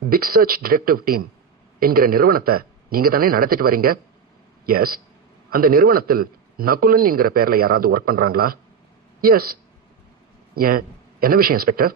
Big search detective team என்கிற நிறுவனத்தை நீங்க தானே நடத்திட்டு வரீங்க? எஸ். அந்த நிறுவனத்தில் நகுலன் என்கிற பேர்ல யாராவது ஒர்க் பண்றாங்களா? எஸ். ஏன், என்ன விஷயம் இன்ஸ்பெக்டர்?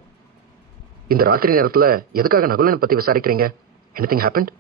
இந்த ராத்திரி நேரத்தில் எதுக்காக நகுலனை பத்தி விசாரிக்கிறீங்க? Anything happened?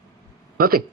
Nothing.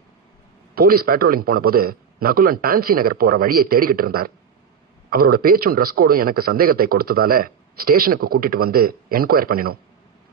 Police patrolling போன போது நகுலன் டான்சி நகர் போற வழியை தேடிக்கிட்டு இருந்தார். அவரோட பேச்சும் ட்ரெஸ் கோடும் எனக்கு சந்தேகத்தை கொடுத்ததால ஸ்டேஷனுக்கு கூட்டிட்டு வந்து என்கொயர் பண்ணினோம்.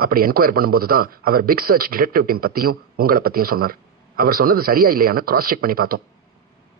அப்படி என்கொயர் பண்ணும்போது தான் அவர் பிக் சர்ச் டிடெக்டிவ் டீம் பத்தியும் உங்களை பத்தியும் சொன்னார். அவர் சொன்னது சரியா இல்லையான்னு கிராஸ் செக் பண்ணி பார்த்தோம்.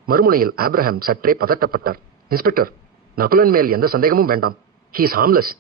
மறுமுனையில் ஆப்ரஹாம் சற்றே பதட்டப்பட்டார். இன்ஸ்பெக்டர், நகுலன் மேல் எந்த சந்தேகமும் வேண்டாம். He is harmless.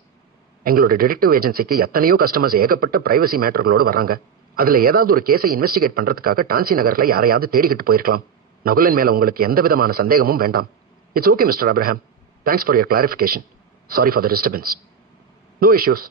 எங்களோட டிடெக்டிவ் ஏஜென்சிக்கு எத்தனையோ கஸ்டமர்ஸ் ஏகப்பட்ட பிரைவசி மேட்டர்களோடு வராங்க. அதுல ஏதாவது ஒரு கேஸை இன்வெஸ்டிகேட் பண்றதுக்காக டான்சி நகர்ல யாரையாவது தேடிக்கிட்டு போயிருக்கலாம். நகுலன் மேல உங்களுக்கு எந்த விதமான சந்தேகமும் வேண்டாம். It's okay mister Abraham. Thanks for your clarification. Sorry for the disturbance. No issues.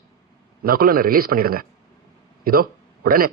நகுலனை ரிலீஸ் பண்ணிடுங்க. இதோ உடனே.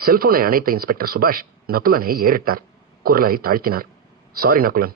செல்போனை அணைத்த இன்ஸ்பெக்டர் சுபாஷ் நகுலனை ஏறிட்டார். குரலை தாழ்த்தினார். சாரி நகுலன்,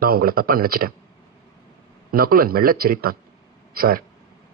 நான் உங்களை தப்பா நினைச்சிட்டேன். நகுலன் மெல்லச் சிரித்தான். சார்,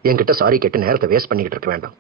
என்கிட்ட சாரி கேட்டு நேரத்தை வேஸ்ட் பண்ணிக்கிட்டு இருக்க வேண்டாம்.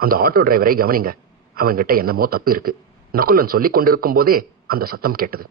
அந்த ஆட்டோ டிரைவரை கவனிங்க. அவன்கிட்ட என்னமோ தப்பு இருக்கு. நகுலன் சொல்லிக் கொண்டிருக்கும் போதே அந்த சத்தம் கேட்டது.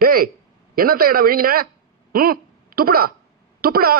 டேய், என்னத்தை இடம் விழுங்கின? துப்புடா துப்புடா!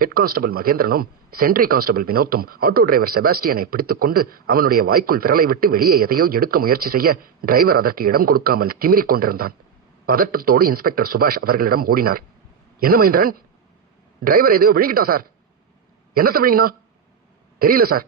ஹெட் கான்ஸ்டபிள் மகேந்திரனும் சென்ட்ரி கான்ஸ்டபிள் வினோத்தும் ஆட்டோ டிரைவர் செபாஸ்டியனை பிடித்துக் கொண்டு அவனுடைய வாய்க்குள் விரலை விட்டு வெளியே எதையோ எடுக்க முயற்சி செய்ய டிரைவர் அதற்கு இடம் கொடுக்காமல் திமிரிக் கொண்டிருந்தான். பதட்டத்தோடு இன்ஸ்பெக்டர் சுபாஷ் அவர்களிடம் ஓடினார். என்ன மகேந்திரன், டிரைவர் எதையோ விழுங்கிட்டா சார். என்னத்தை விழுங்கினா? தெரியல சார்.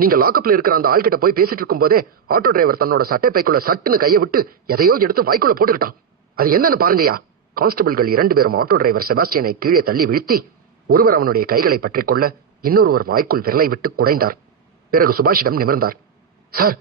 நீங்க லாக்அப்ல இருக்கிற அந்த ஆள்கிட்ட போய் பேசிட்டு இருக்கும் போதே ஆட்டோ டிரைவர் தன்னோட சட்டை பைக்குள்ள சட்டுன்னு கையை விட்டு எதையோ எடுத்து வாய்க்குள்ள போட்டுக்கிட்டான். அது என்னன்னு பாருங்கயா. கான்ஸ்டபிள்கள் 2 பேரும் ஆட்டோ டிரைவர் செபாஸ்டியனை கீழே தள்ளி வீழ்த்தி ஒருவர் அவனுடைய கைகளை பற்றிக்கொள்ள இன்னொருவர் வாய்க்குள் விரலை விட்டு குடைந்தார். பிறகு சுபாஷிடம் நிமிர்ந்தார். சார்,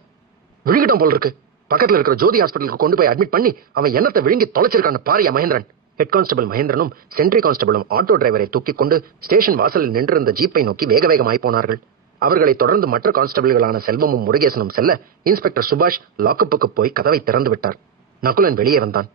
விழுங்கிட்டான் போல் இருக்கு. பக்கத்துல இருக்கிற ஜோதி ஹாஸ்பிட்டலுக்கு கொண்டு போய் அட்மிட் பண்ணி அவன் என்னத்தை விழுங்கி தொலைச்சிருக்கான்னு பாரியா மகேந்திரன். ஹெட் கான்ஸ்டபிள் மகேந்திரனும் சென்ட்ரி கான்ஸ்டபிளும் ஆட்டோ டிரைவரை தூக்கிக் கொண்டு ஸ்டேஷன் வாசலில் நின்றிருந்த ஜீப்பை நோக்கி வேக வேகமாய் போனார்கள். அவர்களை தொடர்ந்து மற்ற கான்ஸ்டபிள்களான செல்வமும் முருகேசனும் செல்ல இன்ஸ்பெக்டர் சுபாஷ் லாக்கப்புக்கு போய் கதவை திறந்து விட்டார். நகுலன் வெளியே வந்தான்.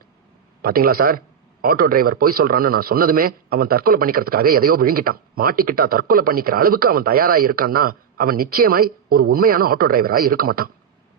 பாத்தீங்களா சார், ஆட்டோ டிரைவர் போய் சொல்றான்னு நான் சொன்னதுமே அவன் தற்கொலை பண்ணிக்கிறதுக்காக எதையோ விழுங்கிட்டான். மாட்டிக்கிட்டா தற்கொலை பண்ணிக்கிற அளவுக்கு அவன் தயாராய் இருக்கான்னா அவன் நிச்சயமாய் ஒரு உண்மையான ஆட்டோ டிரைவராய் இருக்க மாட்டான்.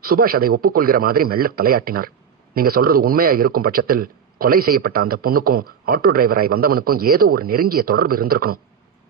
சுபாஷ் அதை ஒப்புக்கொள்கிற மாதிரி மெல்ல தலையாட்டினார். நீங்க சொல்றது உண்மையா இருக்கும் பட்சத்தில் கொலை செய்யப்பட்ட அந்த பொண்ணுக்கும் ஆட்டோ டிரைவராய் வந்தவனுக்கும் ஏதோ ஒரு நெருங்கிய தொடர்பு இருந்திருக்கணும்.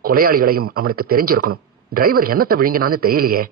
கொலையாளிகளையும் அவனுக்கு தெரிஞ்சிருக்கணும். டிரைவர் என்னத்தை விழுங்கினான்னு தெரியலையே.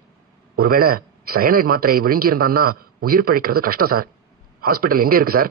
ஒருவேளை சயனைட் மாத்திரையை விழுங்கி இருந்தான்னா உயிர் பழிக்கிறது கஷ்டம் சார். ஹாஸ்பிட்டல் எங்க இருக்கு சார்?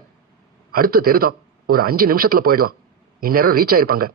அடுத்த தெருதான். ஒரு 5 நிமிஷத்துல போயிடலாம். இந்நேரம் ரீச் ஆயிருப்பாங்க.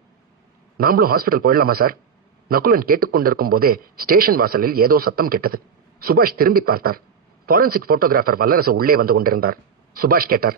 நாமளும் ஹாஸ்பிட்டல் போயிடலாமா சார்? நகுலன் கேட்டுக்கொண்டிருக்கும் போதே ஸ்டேஷன் வாசலில் ஏதோ சத்தம் கேட்டது. சுபாஷ் திரும்பி பார்த்தார். ஃபாரன்சிக் போட்டோகிராஃபர் வல்லரசு உள்ளே வந்து கொண்டிருந்தார். சுபாஷ் கேட்டார்,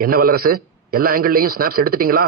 என்ன வல்லரசு, எல்லா ஆங்கிள்லையும் ஸ்னாப்ஸ் எடுத்துட்டீங்களா?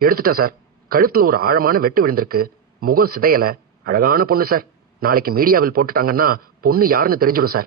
எடுத்துட்டேன் சார். கழுத்துல ஒரு ஆழமான வெட்டு விழுந்திருக்கு. முகம் சிதையல. அழகான பொண்ணு சார். நாளைக்கு மீடியாவில் போட்டுட்டாங்கன்னா பொண்ணு யாருன்னு தெரிஞ்சிடும் சார்.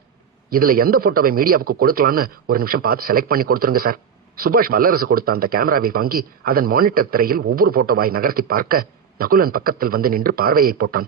இதுல எந்த போட்டோவை மீடியாவுக்கு கொடுக்கலான்னு ஒரு நிமிஷம் பார்த்து செலக்ட் பண்ணி கொடுத்துருங்க சார். சுபாஷ் வல்லரசு கொடுத்த அந்த கேமராவை வாங்கி அதன் மானிட்டர் திரையில் ஒவ்வொரு போட்டோவாய் நகர்த்தி பார்க்க நகுலன் பக்கத்தில் வந்து நின்று பார்வையை போட்டான்.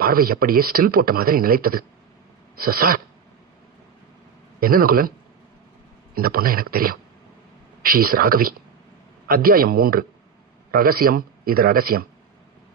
பார்வை அப்படியே ஸ்டில் போட்ட மாதிரி நிலைத்தது. சார், என்ன நகுலன்? இந்த பொண்ணை எனக்கு தெரியும். She is Raghavi. அத்தியாயம் 3. ரகசியம். இது ரகசியம்.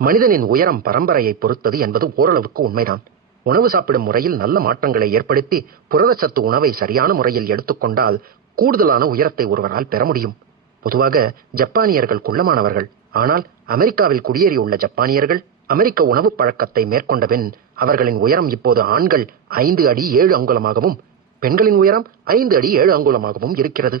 மனிதனின் உயரம் பரம்பரையை பொறுத்தது என்பது ஓரளவுக்கு உண்மைதான். உணவு சாப்பிடும் முறையில் நல்ல மாற்றங்களை ஏற்படுத்தி புரதச்சத்து உணவை சரியான முறையில் எடுத்துக்கொண்டால் கூடுதலான உயரத்தை ஒருவரால் பெற முடியும். பொதுவாக ஜப்பானியர்கள் குள்ளமானவர்கள். ஆனால் அமெரிக்காவில் குடியேறியுள்ள ஜப்பானியர்கள் அமெரிக்க உணவு பழக்கத்தை மேற்கொண்ட பின் அவர்களின் உயரம் இப்போது ஆண்கள் 5 அடி 7 அங்குலமாகவும் பெண்களின் உயரம் 5 அடி 7 அங்குலமாகவும் இருக்கிறது.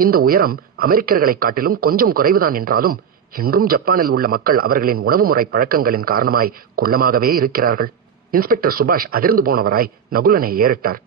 இந்த உயரம் அமெரிக்கர்களை காட்டிலும் கொஞ்சம் குறைவுதான் என்றாலும் இன்றும் ஜப்பானில் உள்ள மக்கள் அவர்களின் உணவு முறை பழக்கங்களின் காரணமாய் குள்ளமாகவே இருக்கிறார்கள். இன்ஸ்பெக்டர் சுபாஷ் அதிர்ந்து போனவராய் நகுலனை ஏறிட்டார்.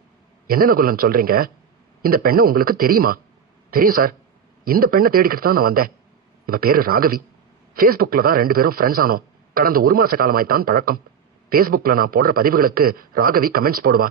என்ன நகுலன் சொல்றீங்க? இந்த பெண்ணை உங்களுக்கு தெரியுமா? தெரியும் சார். இந்த பெண்ணை தேடிக்கிட்டு தான் நான் வந்தேன். இவ பேரு ராகவி. Facebookல தான் 2 பேரும் ஃப்ரெண்ட்ஸ் ஆனோம். கடந்த 1 மாச காலமாய் தான் பழக்கம். Facebookல நான் போடுற பதிவுகளுக்கு ராகவி கமெண்ட்ஸ் போடுவா.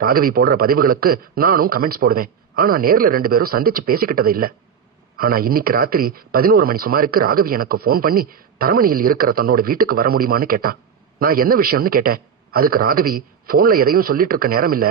ராகவி போடுற பதிவுகளுக்கு நானும் கமெண்ட்ஸ் போடுவேன். ஆனா நேர்ல 2 பேரும் சந்திச்சு பேசிக்கிட்டது இல்ல. ஆனா இன்னைக்கு ராத்திரி 11 மணி சுமாருக்கு ராகவி எனக்கு போன் பண்ணி தரமணியில் இருக்கிற தன்னோட வீட்டுக்கு வர முடியுமான்னு கேட்டா. நான் என்ன விஷயம்னு கேட்டேன். அதுக்கு ராகவி, போன்ல எதையும் சொல்லிட்டு இருக்க நேரம் இல்ல,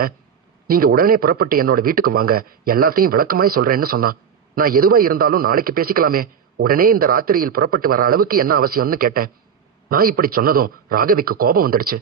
நீங்க உடனே புறப்பட்டு என்னோட வீட்டுக்கு வாங்க, எல்லாத்தையும் விளக்கமாய் சொல்றேன்னு சொன்னா. நான் எதுவா இருந்தாலும் நாளைக்கு பேசிக்கலாமே, உடனே இந்த ராத்திரியில் புறப்பட்டு வர அளவுக்கு என்ன அவசியம்னு கேட்டேன். நான் இப்படி சொன்னதும் ராகவிக்கு கோபம் வந்துடுச்சு.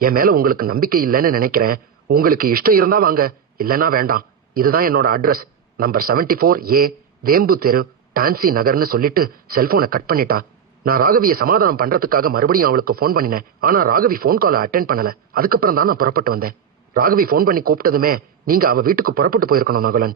என் மேல உங்களுக்கு நம்பிக்கை இல்லைன்னு நினைக்கிறேன். உங்களுக்கு இஷ்டம் இருந்தா வாங்க, இல்லைன்னா வேண்டாம். இதுதான் என்னோட அட்ரஸ். நம்பர் 74A வேம்பு தெரு, டான்சி நகர்னு சொல்லிட்டு செல்போனை கட் பண்ணிட்டா. நான் ராகவியை சமாதானம் பண்றதுக்காக மறுபடியும் அவளுக்கு போன் பண்ணினேன். ஆனா ராகவி போன் காலை அட்டென்ட் பண்ணல. அதுக்கப்புறம் தான் நான் புறப்பட்டு வந்தேன். ராகவி போன் பண்ணி கூப்பிட்டதுமே நீங்க அவ வீட்டுக்கு புறப்பட்டு போயிருக்கணும் நகுலன்.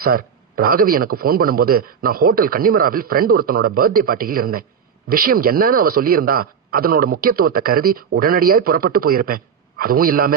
சார், ராகவி எனக்கு போன் பண்ணும்போது நான் ஹோட்டல் கன்னிமராவில் ஃப்ரெண்ட் ஒருத்தனோட பர்த்டே பார்ட்டியில் இருந்தேன். விஷயம் என்னன்னு அவ சொல்லியிருந்தா அதனோட முக்கியத்துவத்தை கருதி உடனடியாய் புறப்பட்டு போயிருப்பேன். அதுவும் இல்லாம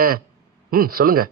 சொல்லுங்க.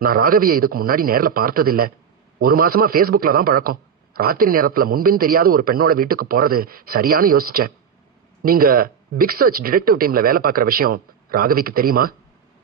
நான் ராகவியை இதுக்கு முன்னாடி நேர்ல பார்த்ததில்ல. 1 மாசமா Facebookல தான் பழக்கம். ராத்திரி நேரத்துல முன்பின் தெரியாத ஒரு பெண்ணோட வீட்டுக்கு போறது சரியானு யோசிச்சேன். நீங்க பிக் சர்ச் டிடெக்டிவ் டீம்ல வேலை பார்க்குற விஷயம் ராகவிக்கு தெரியுமா?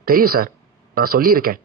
தெரியும் சார், நான் சொல்லியிருக்கேன்.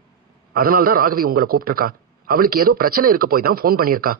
அதனால்தான் ராகவி உங்களை கூப்பிட்டுருக்கா. அவளுக்கு ஏதோ பிரச்சனை இருக்க போய் தான் போன் பண்ணியிருக்கா.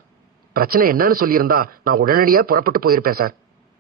பிரச்சனை என்னன்னு சொல்லியிருந்தா நான் உடனடியா புறப்பட்டு போயிருப்பேன் சார்.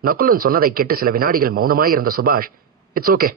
நகுலன் சொன்னதை கேட்டு சில வினாடிகள் மௌனமாய் இருந்த சுபாஷ், இட்ஸ் ஓகே,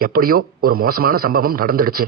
எப்படியோ ஒரு மோசமான சம்பவம் நடந்துடுச்சு.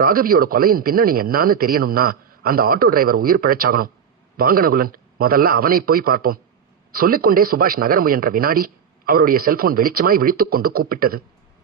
ராகவியோட கொலையின் பின்னணி என்னன்னு தெரியணும்னா அந்த ஆட்டோ டிரைவர் உயிர் பிழைச்சாகணும். வாங்க நகுலன், முதல்ல அவனை போய் பார்ப்போம். சொல்லிக்கொண்டே சுபாஷ் நகர முயன்ற வினாடி அவருடைய செல்போன் வெளிச்சமாய் விழித்துக் கொண்டு கூப்பிட்டது.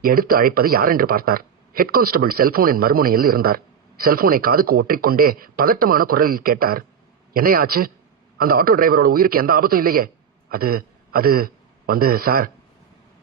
எடுத்து அழைப்பது யார் என்று பார்த்தார். ஹெட் கான்ஸ்டபிள் செல்போனின் மறுமுனையில் இருந்தார். செல்போனை காதுக்கு ஒற்றிக்கொண்டே பதட்டமான குரலில் கேட்டார், என்னையாச்சு? அந்த ஆட்டோ டிரைவரோட உயிருக்கு எந்த ஆபத்தும் இல்லையே? அது அது வந்து சார்.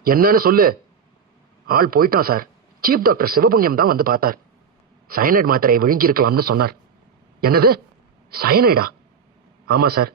என்னன்னு சொல்லு. ஆள் போயிட்டான் சார். சீஃப் டாக்டர் சிவபுண்ணியம் தான் வந்து பார்த்தார். சயனைட் மாத்திரையை விழுங்கி இருக்கலாம்னு சொன்னார். என்னது, சயனைடா? ஆமா சார்.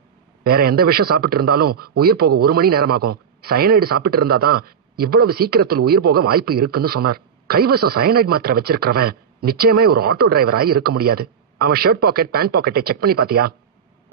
வேற எந்த விஷயம் சாப்பிட்டு இருந்தாலும் உயிர் போக 1 மணி நேரம் ஆகும். சயனைடு சாப்பிட்டு இருந்தாதான் இவ்வளவு சீக்கிரத்தில் உயிர் போக வாய்ப்பு இருக்குன்னு சொன்னார். கைவசம் சயனைட் மாத்திரை வச்சிருக்கிறவன் நிச்சயமே ஒரு ஆட்டோ டிரைவராய் இருக்க முடியாது. அவன் ஷர்ட் பாக்கெட், பேண்ட் பாக்கெட்டை செக் பண்ணி பாத்தியா?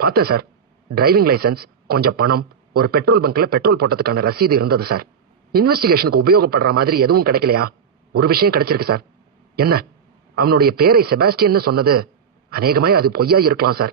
பார்த்தேன் சார். டிரைவிங் லைசென்ஸ், கொஞ்சம் பணம், ஒரு பெட்ரோல் பங்க்ல பெட்ரோல் போட்டதுக்கான ரசீது இருந்தது சார். இன்வெஸ்டிகேஷனுக்கு உபயோகப்படுற மாதிரி எதுவும் கிடைக்கலையா? ஒரு விஷயம் கிடைச்சிருக்கு சார். என்ன? அவனுடைய பேரை செபாஸ்டியன் சொன்னது அநேகமாய் அது பொய்யா இருக்கலாம் சார்.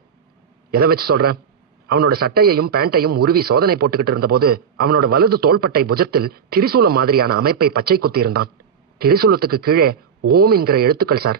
எதை வச்சு சொல்றேன்? அவனோட சட்டையையும் பேண்டையும் உருவி சோதனை போட்டுக்கிட்டு இருந்த போது அவனோட வலது தோள்பட்டை புஜத்தில் திரிசூலம் மாதிரியான அமைப்பை பச்சை குத்தி இருந்தான். திரிசூலத்துக்கு கீழே ஓம் என்கிற எழுத்துக்கள் சார்.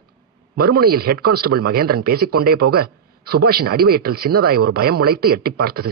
மறுமுனையில் ஹெட் கான்ஸ்டபிள் மகேந்திரன் பேசிக்கொண்டே போக சுபாஷின் அடிவயிற்றில் சின்னதாய் ஒரு பயம் முளைத்து எட்டி பார்த்தது.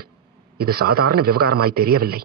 இது சாதாரண விவகாரமாய் தெரியவில்லை.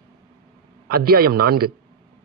அத்தியாயம் 4.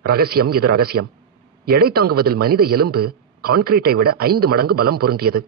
ரகசியம். இது ரகசியம். எடை தாங்குவதில் மனித எலும்பு கான்கிரீட்டை விட 5 மடங்கு பலம் பொருந்தியது.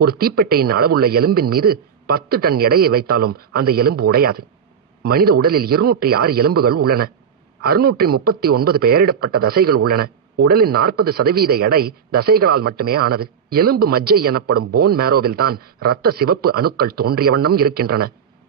ஒரு தீப்பெட்டையின் அளவுள்ள எலும்பின் மீது 10 டன் எடையை வைத்தாலும் அந்த எலும்பு உடையாது. மனித உடலில் 206 எலும்புகள் உள்ளன. 639 பெயரிடப்பட்ட தசைகள் உள்ளன. உடலின் 40% எடை தசைகளால் மட்டுமே ஆனது. எலும்பு மஜ்ஜை எனப்படும் போன் மேரோவில் தான் இரத்த சிவப்பு அணுக்கள் தோன்றிய வண்ணம் இருக்கின்றன.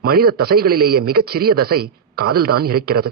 மனித தசைகளிலேயே மிகச் சிறிய தசை காதில் தான் இருக்கிறது.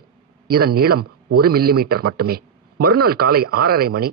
இதன் நீளம் 1 மில்லிமீட்டர் மட்டுமே. மறுநாள் காலை 6:30 மணி.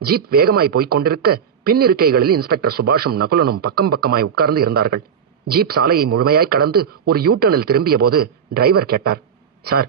ஜீப் வேகமாய் போய்க் கொண்டிருக்க பின்னிருக்கைகளில் இன்ஸ்பெக்டர் சுபாஷும் நகுலனும் பக்கம் பக்கமாய் உட்கார்ந்து இருந்தார்கள். ஜீப் சாலையை முழுமையாய் கடந்து ஒரு யூட்டர்னில் திரும்பிய போது டிரைவர் கேட்டார், சார்,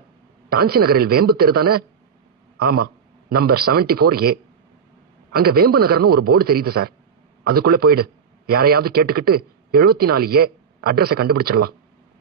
டான்சி நகரில் வேம்பு தெருதானே? ஆமா, நம்பர் 74A. அங்க வேம்பு நகர்னு ஒரு போர்டு தெரியுது சார். அதுக்குள்ள போயிடு. யாரையாவது கேட்டுக்கிட்டு 74A அட்ரஸை கண்டுபிடிச்சிடலாம்.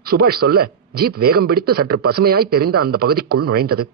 சுபாஷ் சொல்ல ஜீப் வேகம் பிடித்து சற்று பசுமையாய் தெரிந்த அந்த பகுதிக்குள் நுழைந்தது.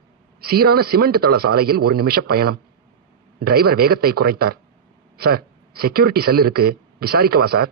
சீரான சிமெண்ட் தள சாலையில் 1 நிமிஷ பயணம். டிரைவர் வேகத்தை குறைத்தார். சார், செக்யூரிட்டி செல் இருக்கு, விசாரிக்கவா சார்?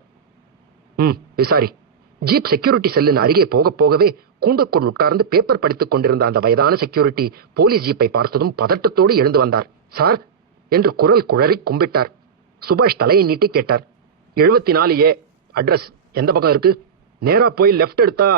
விசாரி. ஜீப் செக்யூரிட்டி செல்லின் அருகே போக போகவே கூண்டுக்குள் உட்கார்ந்து பேப்பர் படித்துக் கொண்டிருந்த அந்த வயதான செக்யூரிட்டி போலீஸ் ஜீப்பை பார்த்ததும் பதட்டத்தோடு எழுந்து வந்தார். சார் என்று குரல் குழறி கும்பிட்டார். சுபாஷ் தலையை நீட்டி கேட்டார், 74A அட்ரஸ் எந்த பக்கம் இருக்கு? நேரா போய் லெப்ட் எடுத்தா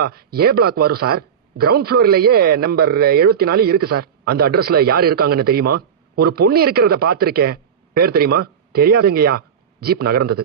ஏ பிளாக் வரும் சார். கிரவுண்ட் ஃப்ளோர்லயே நம்பர் 74 இருக்கு சார். அந்த அட்ரஸ்ல யார் இருக்காங்கன்னு தெரியுமா? ஒரு பொண்ணு இருக்கிறத பார்த்திருக்கேன். பேர் தெரியுமா? தெரியாதுங்கய்யா. ஜீப் நகர்ந்தது.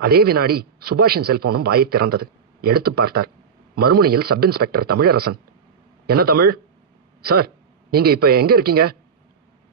அதே வினாடி சுபாஷின் செல்போனும் வாயை திறந்தது. எடுத்து பார்த்தார். மறுமுனையில் சப் இன்ஸ்பெக்டர் தமிழரசன். என்ன தமிழ்? சார், நீங்க இப்ப எங்க இருக்கீங்க?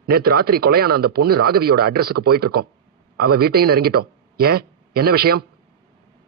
நேத்து ராத்திரி கொலையான அந்த பொண்ணு ராகவியோட அட்ரஸுக்கு போயிட்டு இருக்கோம். அவ வீட்டையும் நெருங்கிட்டோம். ஏன், என்ன விஷயம்?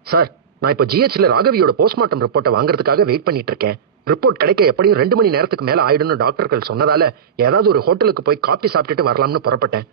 சார், நான் இப்ப ஜிஹெச்ல ராகவியோட போஸ்ட்மார்ட்டம் ரிப்போர்ட்டை வாங்குறதுக்காக வெயிட் பண்ணிட்டு இருக்கேன். ரிப்போர்ட் கிடைக்க எப்படியும் 2 மணி நேரத்துக்கு மேல ஆயிடும்னு டாக்டர்கள் சொன்னதால ஏதாவது ஒரு ஹோட்டலுக்கு போய் காபி சாப்பிட்டுட்டு வரலாம்னு புறப்பட்டேன்.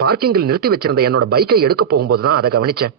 பார்க்கிங்கில் நிறுத்தி வச்சிருந்த என்னோட பைக்கை எடுக்க போகும்போதுதான் அதை கவனிச்சேன்.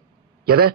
எதை?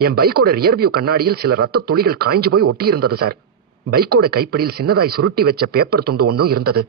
என் பைக்கோட ரியர் வியூ கண்ணாடியில் சில ரத்த துளிகள் காய்ஞ்சு போய் ஒட்டி இருந்தது சார். பைக்கோட கைப்பிடியில் சின்னதாய் சுருட்டி வச்ச பேப்பர் துண்டு ஒன்னும் இருந்தது.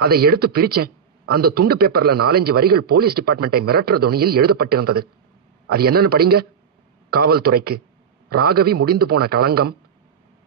அதை எடுத்து பிரிச்சேன். அந்த துண்டு பேப்பர்ல 4-5 வரிகள் போலீஸ் டிபார்ட்மெண்ட்டை மிரட்டுற துணியில் எழுதப்பட்டிருந்தது. அது என்னன்னு படிங்க. காவல்துறைக்கு ராகவி முடிந்து போன களங்கம்,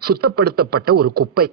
சுத்தப்படுத்தப்பட்ட ஒரு குப்பை.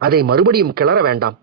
அதை மறுபடியும் கிளற வேண்டாம்.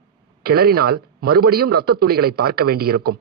கிளறினால் மறுபடியும் ரத்த துளிகளை பார்க்க வேண்டியிருக்கும்.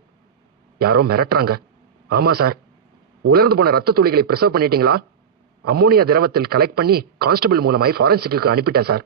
யாரோ மிரட்டுறாங்க. ஆமா சார். உலர்ந்து போன ரத்த துளிகளை பிரிசர்வ் பண்ணிட்டீங்களா? அம்மோனியா திரவத்தில் கலெக்ட் பண்ணி கான்ஸ்டபிள் மூலமாய் ஃபாரன்சிக்கு அனுப்பிட்டேன் சார்.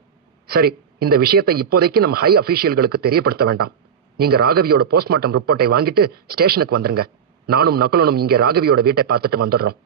சரி, இந்த விஷயத்தை இப்போதைக்கு நம்ம ஹை அபிஷியல்களுக்கு தெரியப்படுத்த வேண்டாம். நீங்க ராகவியோட போஸ்ட்மார்ட்டம் ரிப்போர்ட்டை வாங்கிட்டு ஸ்டேஷனுக்கு வந்துருங்க. நானும் நகுலனும் இங்கே ராகவியோட வீட்டை பார்த்துட்டு வந்துடுறோம்.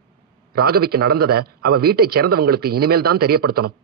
ராகவிக்கு நடந்ததை அவ வீட்டை சேர்ந்தவங்களுக்கு இனிமேல் தான் தெரியப்படுத்தணும்.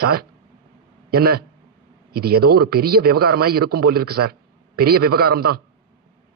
சார், என்ன? இது ஏதோ ஒரு பெரிய விவகாரமாய் இருக்கும் போல இருக்கு சார். பெரிய விவகாரம் தான்.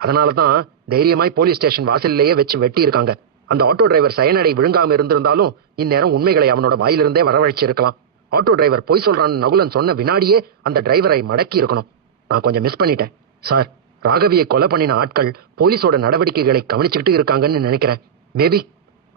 அதனாலதான் தைரியமாய் போலீஸ் ஸ்டேஷன் வாசலிலேயே வச்சு வெட்டி இருக்காங்க. அந்த ஆட்டோ டிரைவர் சயனடை விழுங்காம இருந்திருந்தாலும் இந்நேரம் உண்மைகளை அவனோட வாயிலிருந்தே வரவழைச்சு இருக்கலாம். ஆட்டோ டிரைவர் பொய் சொல்றான்னு நகுலன் சொன்ன வினாடியே அந்த டிரைவரை மடக்கி இருக்கணும். நான் கொஞ்சம் மிஸ் பண்ணிட்டேன் சார். ராகவியை கொலை பண்ணின ஆட்கள் போலீஸோட நடவடிக்கைகளை கவனிச்சுக்கிட்டு இருக்காங்கன்னு நினைக்கிறேன். மேபி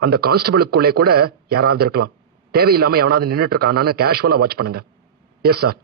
அந்த கான்ஸ்டபிளுக்குள்ளே கூட யாராவது இருக்கலாம். தேவையில்லாம எவனாவது நின்றுட்டு இருக்கானான்னு கேஷுவலா வாட்ச் பண்ணுங்க. Yes sir.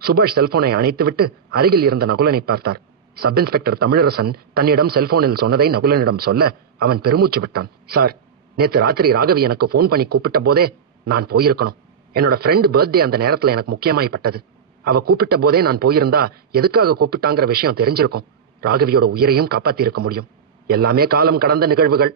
சுபாஷ் செல்போனை அணைத்து விட்டு அருகில் இருந்த நகுலனை பார்த்தார். சப் இன்ஸ்பெக்டர் தமிழரசன் தன்னிடம் செல்போனில் சொன்னதை நகுலனிடம் சொல்ல அவன் பெருமூச்சு விட்டான். சார், நேத்து ராத்திரி ராகவி எனக்கு போன் பண்ணி கூப்பிட்ட போதே நான் போயிருக்கணும். என்னோட ஃப்ரெண்டு பர்த்டே அந்த நேரத்துல எனக்கு முக்கியமாய்ப்பட்டது. அவ கூப்பிட்ட போதே நான் போயிருந்தா எதுக்காக கூப்பிட்டாங்கிற விஷயம் தெரிஞ்சிருக்கும். ராகவியோட உயிரையும் காப்பாத்தி இருக்க முடியும். எல்லாமே காலம் கடந்த நிகழ்வுகள்.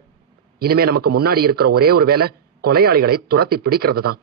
இனிமே நமக்கு முன்னாடி இருக்கிற ஒரே ஒரு வேலை கொலையாளிகளை துரத்தி பிடிக்கிறது தான்.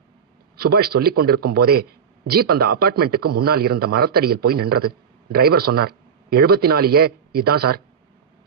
சுபாஷ் சொல்லிக் கொண்டிருக்கும் போதே ஜீப் அந்த அபார்ட்மெண்ட்டுக்கு முன்னால் இருந்த மரத்தடியில் போய் நின்றது. டிரைவர் சொன்னார், 74A இதான் சார்.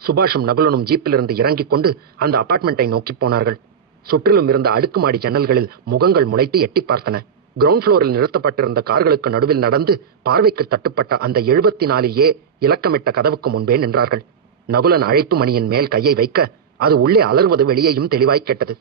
சுபாஷும் நகுலனும் ஜீப்பிலிருந்து இறங்கிக் கொண்டு அந்த அபார்ட்மெண்ட்டை நோக்கி போனார்கள். சுற்றிலும் இருந்த அடுக்குமாடி ஜன்னல்களில் முகங்கள் முளைத்து எட்டி பார்த்தன. கிரவுண்ட் புளோரில் நிறுத்தப்பட்டிருந்த கார்களுக்கு நடுவில் நடந்து பார்வைக்கு தட்டுப்பட்ட அந்த 74A இலக்கமிட்ட கதவுக்கு முன்பே நின்றார்கள். நகுலன் அழைப்பு மணியின் மேல் கையை வைக்க அது உள்ளே அலறுவது வெளியேயும் தெளிவாய் கேட்டது.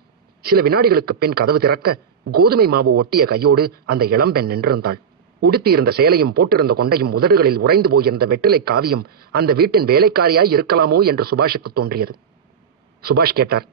சில வினாடிகளுக்கு பின் கதவு திறக்க கோதுமை மாவு ஒட்டிய கையோடு அந்த இளம்பெண் நின்றிருந்தாள். உடுத்தியிருந்த சேலையும் போட்டிருந்த கொண்டையும் உதடுகளில் உறைந்து போயிருந்த வெற்றிலை காவியும் அந்த வீட்டின் வேலைக்காரியாய் இருக்கலாமோ என்று சுபாஷுக்கு தோன்றியது. சுபாஷ் கேட்டார்,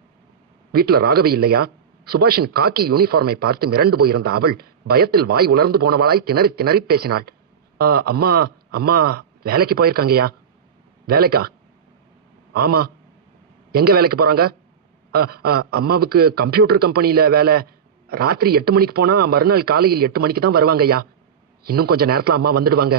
வீட்டுல ராகவி இல்லையா? சுபாஷின் காக்கி யூனிஃபார்மை பார்த்து மிரண்டு போயிருந்த அவள் பயத்தில் வாய் உலர்ந்து போனவளாய் திணறி திணறி பேசினாள். அம்மா அம்மா வேலைக்கு போயிருக்காங்கய்யா. வேலைக்கா? ஆமா. எங்க வேலைக்கு போறாங்க? அம்மாவுக்கு கம்ப்யூட்டர் கம்பெனியில வேலை. ராத்திரி 8 மணிக்கு போனா மறுநாள் காலையில் 8 மணிக்கு தான் வருவாங்கய்யா. இன்னும் கொஞ்ச நேரத்துல அம்மா வந்துடுவாங்க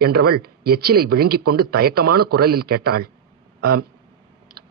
என்றவள் எச்சிலை விழுங்கிக் கொண்டு தயக்கமான குரலில் கேட்டாள்.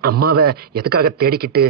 அம்மாவை எதுக்காக தேடிக்கிட்டு?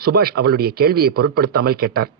சுபாஷ் அவளுடைய கேள்வியை பொருட்படுத்தாமல் கேட்டார்.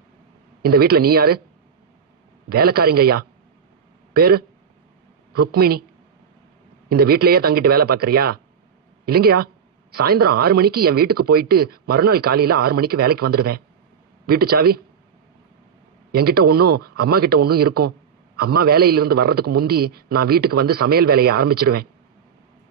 இந்த வீட்டுல நீ யாரு? வேலைக்காரிங்கய்யா. பேரு? ருக்மிணி. இந்த வீட்டிலேயே தங்கிட்டு வேலை பார்க்கறியா? இல்லைங்கய்யா, சாயந்தரம் 6 மணிக்கு என் வீட்டுக்கு போயிட்டு மறுநாள் காலையில 6 மணிக்கு வேலைக்கு வந்துடுவேன். வீட்டு சாவி? என்கிட்ட ஒன்னும் அம்மா கிட்ட ஒன்னும் இருக்கும். அம்மா வேலையிலிருந்து வர்றதுக்கு முந்தி நான் வீட்டுக்கு வந்து சமையல் வேலையை ஆரம்பிச்சிடுவேன்.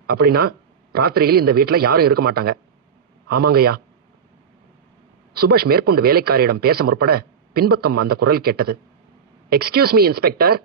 அப்படின்னா ராத்திரியில் இந்த வீட்டுல யாரும் இருக்க மாட்டாங்க. ஆமாங்கய்யா. சுபாஷ் மேற்கொண்டு வேலைக்காரியிடம் பேச முற்பட பின்பக்கம் அந்த குரல் கேட்டது. Excuse me inspector.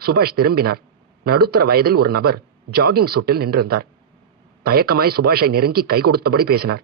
சுபாஷ் திரும்பினார். நடுத்தர வயதில் ஒரு நபர் ஜாகிங் சூட்டில் நின்றிருந்தார். தயக்கமாய் சுபாஷை நெருங்கி கை கொடுத்தபடி பேசினார்.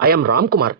I am Ramkumar.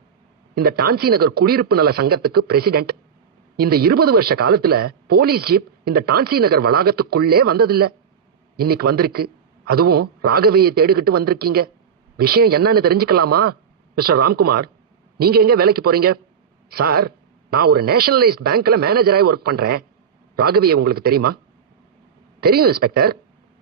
இந்த டான்சி நகர் குடியிருப்பு நல சங்கத்துக்கு பிரசிடென்ட். இந்த 20 வருஷ காலத்துல போலீஸ் ஜீப் இந்த டான்சி நகர் வளாகத்துக்குள்ளே வந்ததில்ல. இன்னைக்கு வந்திருக்கு. அதுவும் ராகவியை தேடிக்கிட்டு வந்திருக்கீங்க. விஷயம் என்னன்னு தெரிஞ்சுக்கலாமா? மிஸ்டர் ராம்குமார், நீங்க எங்க வேலைக்கு போறீங்க? சார், நான் ஒரு நேஷனலைஸ்ட் பேங்க்ல மேனேஜராய் ஒர்க் பண்றேன். ராகவியை உங்களுக்கு தெரியுமா? தெரியும் இன்ஸ்பெக்டர்.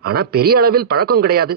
ஆனா பெரிய அளவில் பழக்கம் கிடையாது.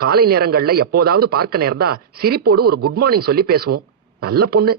காலை நேரங்கள்ல எப்போதாவது பார்க்க நேர்ந்தா சிரிப்போடு ஒரு குட் மார்னிங் சொல்லி பேசுவோம். நல்ல பொண்ணு.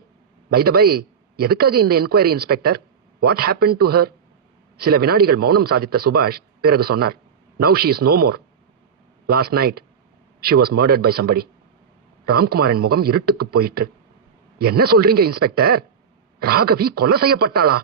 பை த பை, எதுக்காக இந்த enquiry inspector? What happen to her? சில வினாடிகள் மௌனம் சாதித்த சுபாஷ் பிறகு சொன்னார். Now she is no more. Last night she was murdered by somebody. ராம்குமாரின் முகம் இருட்டுக்கு போயிற்று. என்ன சொல்றீங்க இன்ஸ்பெக்டர்? ராகவி கொலை செய்யப்பட்டாளா?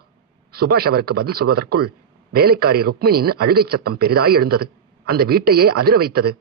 சுபாஷ் அவருக்கு பதில் சொல்வதற்குள் வேலைக்காரி ருக்மிணியின் அழுகை சத்தம் பெரிதாய் எழுந்தது. அந்த வீட்டையே அதிர வைத்தது.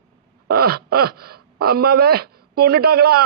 அம்மாவே கொன்னுட்டாங்களா?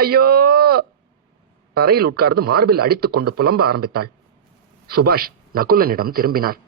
ஐயோ! தரையில் உட்கார்ந்து மார்பில் அடித்துக் கொண்டு புலம்ப ஆரம்பித்தாள். சுபாஷ் நகுலனிடம் திரும்பினார்.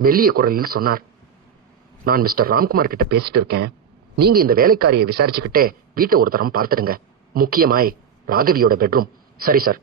மெல்லிய குரலில் சொன்னார், நான் மிஸ்டர் ராம்குமார் கிட்ட பேசிட்டு இருக்கேன். நீங்க இந்த வேலைக்காரியை விசாரிச்சுக்கிட்டே வீட்டை ஒரு தரம் பார்த்துடுங்க. முக்கியமாய் ராகவியோட பெட்ரூம். சரி சார்.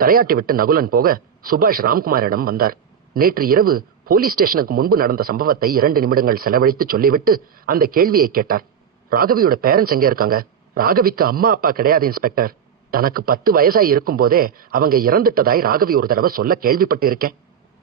தலையாட்டி விட்டு நகுலன் போக சுபாஷ் ராம்குமாரிடம் வந்தார். நேற்று இரவு போலீஸ் ஸ்டேஷனுக்கு முன்பு நடந்த சம்பவத்தை 2 நிமிடங்கள் செலவழித்து சொல்லிவிட்டு அந்த கேள்வியை கேட்டார். ராகவியோட பேரண்ட்ஸ் எங்க இருக்காங்க? ராகவிக்கு அம்மா அப்பா கிடையாது இன்ஸ்பெக்டர். தனக்கு 10 வயசாய் இருக்கும் போதே அவங்க இறந்துட்டதாய் ராகவி ஒரு தடவை சொல்ல கேள்விப்பட்டு இருக்கேன்.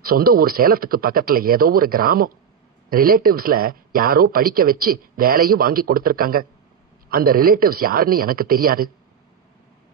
சொந்த ஊர் சேலத்துக்கு பக்கத்துல ஏதோ ஒரு கிராமம். ரிலேட்டிவ்ஸ்ல யாரோ படிக்க வச்சு வேலையும் வாங்கி கொடுத்திருக்காங்க. அந்த ரிலேட்டிவ்ஸ் யாருன்னு எனக்கு தெரியாது.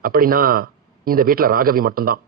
அப்படின்னா இந்த வீட்டுல ராகவி மட்டும்தான்.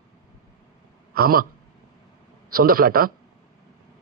ஆமா. சொந்த பிளாட்டா?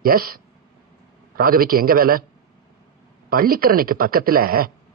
எஸ். ராகவிக்கு எங்க வேலை? பள்ளிக்கரணைக்கு பக்கத்துல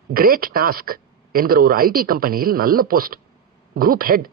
கிரேட் டாஸ்க் என்கிற ஒரு ஐடி கம்பெனியில் நல்ல போஸ்ட். Group head.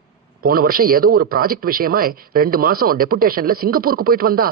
போன வருஷம் ஏதோ ஒரு ப்ராஜெக்ட் விஷயமாய் 2 மாசம் டெபுடேஷன்ல சிங்கப்பூருக்கு போயிட்டு வந்தா.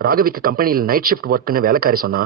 ராகவிக்கு கம்பெனியில் நைட் ஷிஃப்ட் ஒர்க்னு வேலைக்காரி சொன்னா.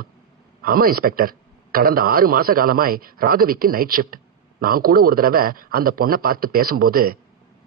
ஆமா இன்ஸ்பெக்டர், கடந்த 6 மாச காலமாய் ராகவிக்கு நைட் ஷிஃப்ட். நான் கூட ஒரு தடவை அந்த பொண்ணை பார்த்து பேசும்போது,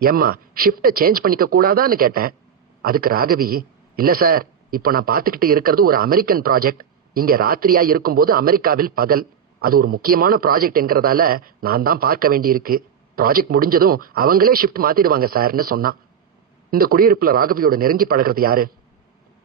ஏம்மா ஷிஃப்ட சேஞ்ச் பண்ணிக்க கூடாதான்னு கேட்டேன். அதுக்கு ராகவி, இல்ல சார், இப்ப நான் பார்த்துக்கிட்டு இருக்கிறது ஒரு அமெரிக்கன் ப்ராஜெக்ட். இங்க ராத்திரியா இருக்கும்போது அமெரிக்காவில் பகல். அது ஒரு முக்கியமான ப்ராஜெக்ட் என்கிறதால நான் தான் பார்க்க வேண்டியிருக்கு. ப்ராஜெக்ட் முடிஞ்சதும் அவங்களே ஷிஃப்ட் மாத்திடுவாங்க சார்னு சொன்னா. இந்த குடியிருப்புல ராகவியோட நெருங்கி பழகிறது யாரு?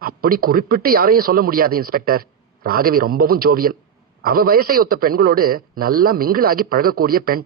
அப்படி குறிப்பிட்டு யாரையும் சொல்ல முடியாது இன்ஸ்பெக்டர். ராகவி ரொம்பவும் ஜோவியல். அவ வயசை ஒத்த பெண்களோடு நல்லா மிங்கிளாகி பழகக்கூடிய பெண்.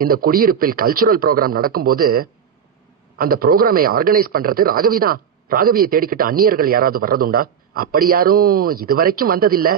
இந்த குடியிருப்பில் கல்ச்சுரல் ப்ரோக்ராம் நடக்கும்போது அந்த ப்ரோக்ராமை ஆர்கனைஸ் பண்றது ராகவி தான். ராகவியை தேடிக்கிட்டு அந்நியர்கள் யாராவது வர்றதுண்டா? அப்படி யாரும் இதுவரைக்கும் வந்ததில்ல.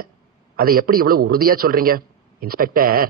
அதை எப்படி இவ்வளவு உறுதியா சொல்றீங்க? இன்ஸ்பெக்டர்,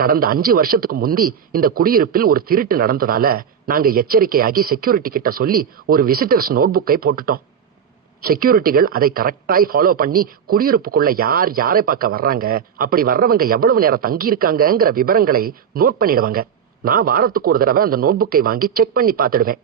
கடந்த 5 வருஷத்துக்கு முந்தி இந்த குடியிருப்பில் ஒரு திருட்டு நடந்ததால நாங்க எச்சரிக்கையாகி செக்யூரிட்டி கிட்ட சொல்லி ஒரு விசிட்டர்ஸ் நோட்புக்கை போட்டுட்டோம். செக்யூரிட்டிகள் அதை கரெக்டாய் ஃபாலோ பண்ணி குடியிருப்புக்குள்ள யார் யாரை பார்க்க வர்றாங்க, அப்படி வர்றவங்க எவ்வளவு நேரம் தங்கி இருக்காங்கங்கிற விவரங்களை நோட் பண்ணிடுவாங்க. நான் வாரத்துக்கு ஒரு தடவை அந்த நோட்புக்கை வாங்கி செக் பண்ணி பார்த்துடுவேன்.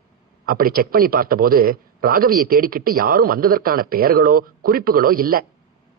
அப்படி செக் பண்ணி பார்த்தபோது ராகவியை தேடிக்கிட்டு யாரும் வந்ததற்கான பெயர்களோ குறிப்புகளோ இல்ல.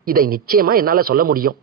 இதை நிச்சயமா என்னால சொல்ல முடியும்.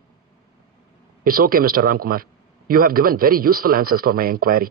It's okay mister Ramkumar, you have given very useful answers for my inquiry.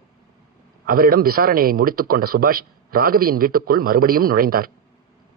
அவரிடம் விசாரணையை முடித்துக் கொண்ட சுபாஷ் ராகவியின் வீட்டுக்குள் மறுபடியும் நுழைந்தார்.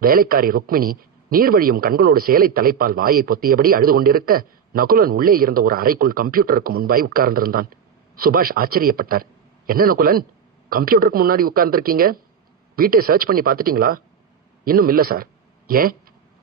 வேலைக்காரி ருக்மிணி நீர்வழியும் கண்களோடு சேலை தலைப்பால் வாயை பொத்தியபடி அழுது கொண்டிருக்க, நகுலன் உள்ளே இருந்த ஒரு அறைக்குள் கம்ப்யூட்டருக்கு முன்பாய் உட்கார்ந்திருந்தான். சுபாஷ் ஆச்சரியப்பட்டார். என்ன நகுலன், கம்ப்யூட்டருக்கு முன்னாடி உட்கார்ந்திருக்கீங்க? வீட்டை சர்ச் பண்ணி பார்த்துட்டீங்களா? இன்னும் இல்ல சார். ஏன்?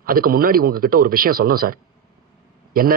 அதுக்கு முன்னாடி உங்ககிட்ட ஒரு விஷயம் சொல்லணும் சார். என்ன?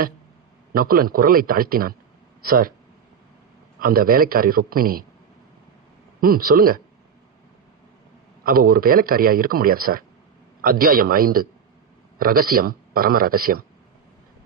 நகுலன் குரலை தாழ்த்தினான். சார், அந்த வேலைக்காரி ருக்மிணி. சொல்லுங்க. அவ ஒரு வேலைக்காரியா இருக்க முடியாது சார். அத்தியாயம் 5. ரகசியம், பரம ரகசியம்.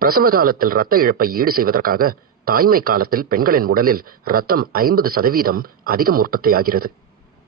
பிரசவ காலத்தில் இரத்த இழப்பை ஈடு செய்வதற்காக தாய்மை காலத்தில் பெண்களின் உடலில் ரத்தம் 50% அதிகம் உற்பத்தியாகிறது.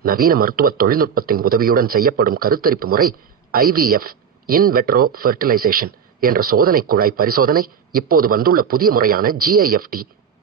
நவீன மருத்துவ தொழில்நுட்பத்தின் உதவியுடன் செய்யப்படும் கருத்தரிப்பு முறை IVF, இன் வெட்ரோ ஃபெர்டிலைசேஷன் என்ற சோதனை குழாய் பரிசோதனை இப்போது வந்துள்ள புதிய முறையான GIFT,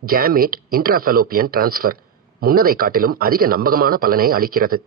கேமேட் இன்ட்ராஃபெலோப்பியன் டிரான்ஸ்பர், முன்னதை காட்டிலும் அதிக நம்பகமான பலனை அளிக்கிறது.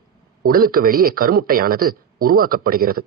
உடலுக்கு வெளியே கருமுட்டையானது உருவாக்கப்படுகிறது.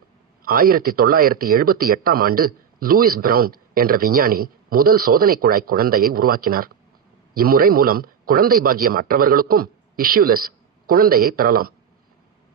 1978ஆம் ஆண்டு லூயிஸ் பிரவுன் என்ற விஞ்ஞானி முதல் சோதனை குழாய் குழந்தையை உருவாக்கினார். இம்முறை மூலம் குழந்தை பாக்கியம் அற்றவர்களுக்கும் இஷ்யூலெஸ் குழந்தையை பெறலாம்.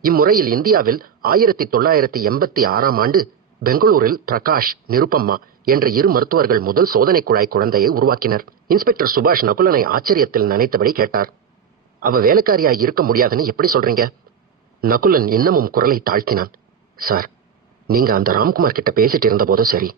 இம்முறையில் இந்தியாவில் 1986ஆம் ஆண்டு பெங்களூரில் பிரகாஷ், நிருபம்மா என்ற 2 மருத்துவர்கள் முதல் சோதனை குழாய் குழந்தையை உருவாக்கினர். இன்ஸ்பெக்டர் சுபாஷ் நகுலனை ஆச்சரியத்தில் நினைத்தபடி கேட்டார். அவ வேலைக்காரியா இருக்க முடியாதுன்னு எப்படி சொல்றீங்க? நகுலன் இன்னமும் குரலை தாழ்த்தினான். சார், நீங்க அந்த ராம்குமார் கிட்ட பேசிட்டு இருந்த போதும் சரி,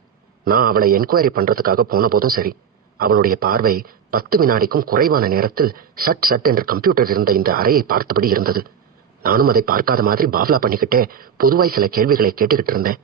நான் அவளை என்கொயரி பண்றதுக்காக போன போதும் சரி, அவளுடைய பார்வை 10 வினாடிக்கும் குறைவான நேரத்தில் சட் சட் என்று கம்ப்யூட்டர் இருந்த இந்த அறையை பார்த்தபடி இருந்தது. நானும் அதை பார்க்காத மாதிரி பாவ்லா பண்ணிக்கிட்டே பொதுவாய் சில கேள்விகளை கேட்டுக்கிட்டு இருந்தேன்.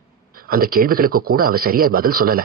அந்த கேள்விகளுக்கு கூட அவ சரியாய் பதில் சொல்லல.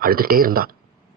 அழுதுட்டே இருந்தா.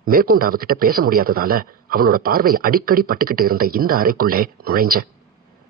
மேற்கொண்டு அவகிட்ட பேச முடியாததால அவளோட பார்வை அடிக்கடி பட்டுக்கிட்டு இருந்த இந்த அறைக்குள்ளே நுழைஞ்சேன்.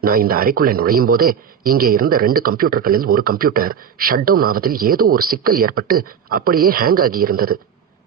நான் இந்த அறைக்குள்ளே நுழையும் போதே இங்கே இருந்த 2 கம்ப்யூட்டர்களில் ஒரு கம்ப்யூட்டர் ஷட் டவுன் ஆவதில் ஏதோ ஒரு சிக்கல் ஏற்பட்டு அப்படியே ஹேங் ஆகி இருந்தது.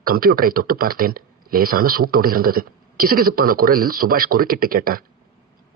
கம்ப்யூட்டரை தொட்டு பார்த்தேன். லேசான சூட்டோடு இருந்தது. கிசுகிசுப்பான குரலில் சுபாஷ் குறுக்கிட்டு கேட்டார்.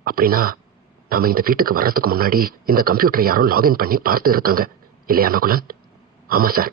அப்படின்னா நாம இந்த வீட்டுக்கு வர்றதுக்கு முன்னாடி இந்த கம்ப்யூட்டரை யாரோ லாகின் பண்ணி பார்த்து இருக்காங்க இல்லையா நகுலன்? ஆமா சார்.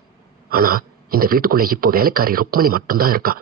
ஆனா இந்த வீட்டுக்குள்ள இப்போ வேலைக்காரி ருக்மிணி மட்டும்தான் இருக்கா.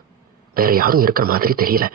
வேற யாரும் இருக்கிற மாதிரி தெரியல.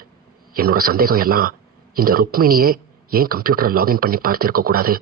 என்னோட சந்தேகம் எல்லாம், இந்த ருக்மிணியே ஏன் கம்ப்யூட்டரை லாகின் பண்ணி பார்த்து இருக்க கூடாது?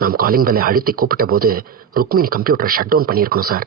நாம் காலிங் பெல்லை அழுத்தி கூப்பிட்ட போது ருக்மிணி கம்ப்யூட்டரை ஷட் டவுன் பண்ணியிருக்கணும் சார்.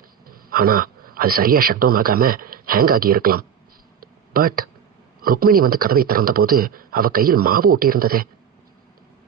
ஆனா அது சரியா ஷட் டவுன் ஆகாம ஹேங் ஆகி இருக்கலாம். பட் ருக்மிணி வந்து கதவை திறந்த போது அவ கையில் மாவு ஒட்டி இருந்ததே.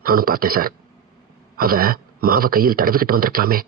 நானும் பார்த்தேன் சார். அவ மாவை கையில் தடவிக்கிட்டு வந்திருக்கலாமே.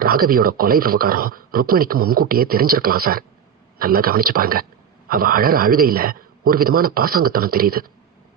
ராகவியோட கொலை விவகாரம் ருக்மிணிக்கு முன்கூட்டியே தெரிஞ்சிருக்கலாம் சார். நல்லா கவனிச்சு பாருங்க. அவ அழற அழுகையில ஒரு விதமான பாசாங்கத்தனம் தெரியுது.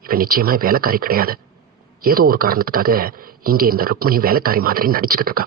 இவன் நிச்சயமா வேலைக்காரி கிடையாது. ஏதோ ஒரு காரணத்துக்காக இங்கே இந்த ருக்மிணி வேலைக்காரி மாதிரி நடிச்சுக்கிட்டு இருக்கா.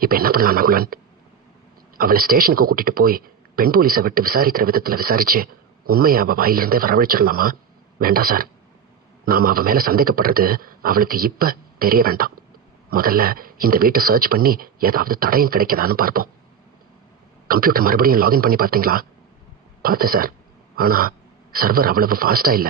இப்ப என்ன பண்ணலாம் நகுலன்? அவளை ஸ்டேஷனுக்கு கூட்டிட்டு போய் பெண் போலீஸை விட்டு விசாரிக்கிற விதத்துல விசாரிச்சு உண்மையை அவ வாயிலிருந்தே வரவழைச்சிடலாமா? வேண்டாம் சார். நாம அவ மேல சந்தேகப்படுறது அவளுக்கு இப்ப தெரிய வேண்டாம். முதல்ல இந்த வீட்டை சர்ச் பண்ணி ஏதாவது தடயம் கிடைக்கதான்னு பார்ப்போம். கம்ப்யூட்டர் மறுபடியும் லாகின் பண்ணி பார்த்தீங்களா? பார்த்தேன் சார். ஆனா சர்வர் அவ்வளவு ஃபாஸ்டா இல்ல.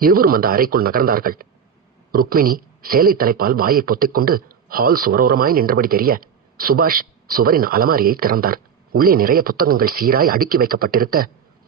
இருவரும் அந்த அறைக்குள் நகர்ந்தார்கள். ருக்மிணி சேலை தலைப்பால் வாயை பொத்திக்கொண்டு ஹால் சுவரோரமாய் நின்றபடி தெரிய சுபாஷ் சுவரின் அலமாரியை திறந்தார். உள்ளே நிறைய புத்தகங்கள் சீராய் அடுக்கி வைக்கப்பட்டிருக்க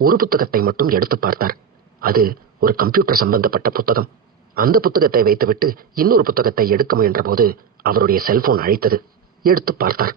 ஒரு புத்தகத்தை மட்டும் எடுத்து பார்த்தார். அது ஒரு கம்ப்யூட்டர் சம்பந்தப்பட்ட புத்தகம். அந்த புத்தகத்தை வைத்துவிட்டு இன்னொரு புத்தகத்தை எடுக்க முயன்ற போது அவருடைய செல்போன் அழைத்தது. எடுத்து பார்த்தார்.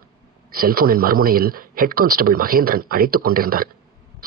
செல்போனின் மறுமுனையில் ஹெட் கான்ஸ்டபிள் மகேந்திரன் அழைத்துக் கொண்டிருந்தார்.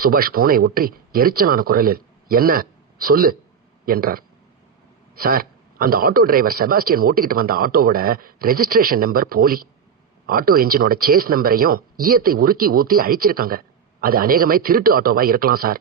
சுபாஷ் போனை ஒற்றி எரிச்சலான குரலில், என்ன சொல்லு என்றார். சார், அந்த ஆட்டோ டிரைவர் செபாஸ்டியன் ஓட்டிக்கிட்டு வந்த ஆட்டோவோட ரெஜிஸ்ட்ரேஷன் நம்பர் போலி. ஆட்டோ என்ஜினோட சேஸ் நம்பரையும் ஈயத்தை உருக்கி ஊத்தி அழிச்சிருக்காங்க. அது அநேகமாய் திருட்டு ஆட்டோவா இருக்கலாம் சார்.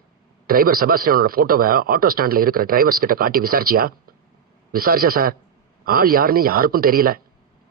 டிரைவர் செபாஸ்டியனோட போட்டோவை ஆட்டோ ஸ்டாண்ட்ல இருக்கிற டிரைவர்ஸ் கிட்ட காட்டி விசாரிச்சியா? விசாரிச்சா சார். ஆள் யாருன்னு யாருக்கும் தெரியல.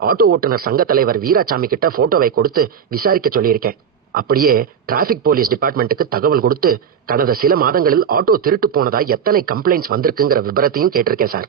ஆட்டோ ஓட்டுநர் சங்க தலைவர் வீராசாமி கிட்ட போட்டோவை கொடுத்து விசாரிக்க சொல்லியிருக்கேன். அப்படியே டிராபிக் போலீஸ் டிபார்ட்மெண்ட்டுக்கு தகவல் கொடுத்து கடந்த சில மாதங்களில் ஆட்டோ திருட்டு போனதா எத்தனை கம்ப்ளைண்ட்ஸ் வந்திருக்குங்கிற விபரத்தையும் கேட்டிருக்கேன் சார்.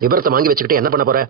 விபரத்தை வாங்கி வச்சுக்கிட்டு என்ன பண்ண போற?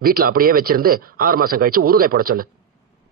வீட்டுல அப்படியே வச்சிருந்து 6 மாசம் கழிச்சு ஊறுகாய் போட சொல்லு.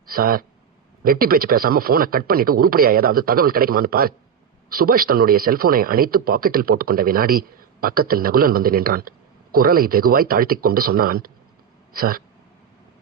சார், வெட்டி பேச்சு பேசாம போனை கட் பண்ணிட்டு உருப்படியா ஏதாவது தகவல் கிடைக்குமான்னு பாரு. சுபாஷ் தன்னுடைய செல்போனை அணைத்து பாக்கெட்டில் போட்டுக்கொண்ட வினாடி பக்கத்தில் நகுலன் வந்து நின்றான். குரலை வெகுவாய் தாழ்த்திக் கொண்டு சொன்னான், சார்,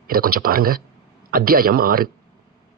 இதை கொஞ்சம் பாருங்க. அத்தியாயம் 6.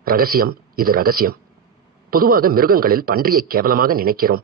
ரகசியம், இது ரகசியம். பொதுவாக மிருகங்களில் பன்றியை கேவலமாக நினைக்கிறோம்.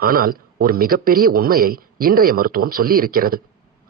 ஆனால் ஒரு மிகப்பெரிய உண்மையை இன்றைய மருத்துவம் சொல்லி இருக்கிறது.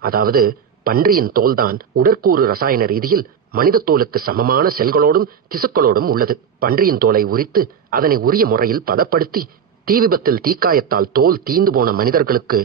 அதாவது பன்றியின் தோல்தான் உடற்கூறு ரசாயன ரீதியில் மனித தோலுக்கு சமமான செல்களோடும் திசுக்களோடும் உள்ளது. பன்றியின் தோலை உரித்து அதனை உரிய முறையில் பதப்படுத்தி தீ விபத்தில் தீக்காயத்தால் தோல் தீந்து போன மனிதர்களுக்கு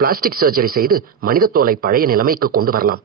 பிளாஸ்டிக் சர்ஜரி செய்து மனித தோலை பழைய நிலைமைக்கு கொண்டு வரலாம்.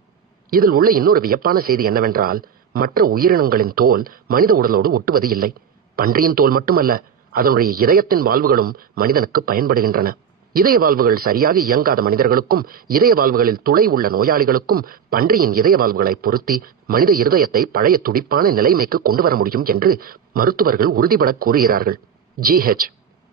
இதில் உள்ள இன்னொரு வியப்பான செய்தி என்னவென்றால், மற்ற உயிரினங்களின் தோல் மனித உடலோடு ஒட்டுவது இல்லை. பன்றியின் தோல் மட்டுமல்ல, அதனுடைய இதயத்தின் வால்வுகளும் மனிதனுக்கு பயன்படுகின்றன. இதய வால்வுகள் சரியாக இயங்காத மனிதர்களுக்கும் இதய வால்வுகளில் துளை உள்ள நோயாளிகளுக்கும் பன்றியின் இதய வால்வுகளை பொருத்தி மனித இருதயத்தை பழைய துடிப்பான நிலைமைக்கு கொண்டு வர முடியும் என்று மருத்துவர்கள் உறுதிபட கூறுகிறார்கள். GH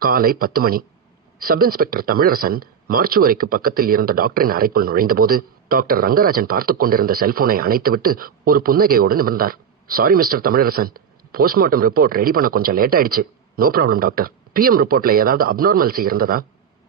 காலை 10 மணி. சப் இன்ஸ்பெக்டர் தமிழரசன் மார்ச்சுவரிக்கு பக்கத்தில் இருந்த டாக்டரின் அறைக்குள் நுழைந்தபோது டாக்டர் ரங்கராஜன் பார்த்துக் கொண்டிருந்த செல்போனை அணைத்துவிட்டு ஒரு புன்னகையோடு நிமிர்ந்தார். Sorry mister Tamilarasan, postmortem report ready பண்ண கொஞ்சம் லேட் ஆயிடுச்சு. No problem doctor. PM ரிப்போர்ட்ல ஏதாவது அப்நார்மல்சி இருந்ததா?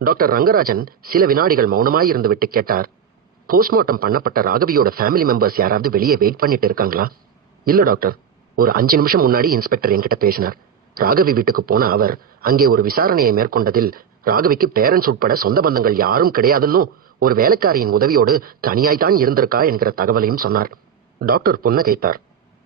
டாக்டர் ரங்கராஜன் சில வினாடிகள் மௌனமாய் இருந்து விட்டு கேட்டார். போஸ்ட்மார்ட்டம் பண்ணப்பட்ட ராகவியோட ஃபேமிலி மெம்பர்ஸ் யாராவது வெளியே வெயிட் பண்ணிட்டு இருக்காங்களா? இல்ல டாக்டர். ஒரு 5 நிமிஷம் முன்னாடி இன்ஸ்பெக்டர் என்கிட்ட பேசினார். ராகவி வீட்டுக்கு போன அவர் அங்கே ஒரு விசாரணையை மேற்கொண்டதில் ராகவிக்கு பேரண்ட்ஸ் உட்பட சொந்த பந்தங்கள் யாரும் கிடையாதுன்னு ஒரு வேலைக்காரியின் உதவியோடு தனியாய்தான் இருந்திருக்கா என்கிற தகவலையும் சொன்னார். டாக்டர் புன்னகைத்தார்.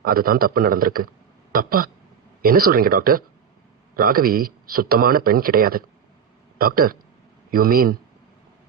அதுதான் தப்பு நடந்திருக்கு. தப்பா? என்ன சொல்றீங்க டாக்டர்? ராகவி சுத்தமான பெண் கிடையாது. டாக்டர், யூ மீன்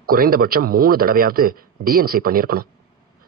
குறைந்தபட்சம் 3 தடவையாவது DNC பண்ணியிருக்கணும்.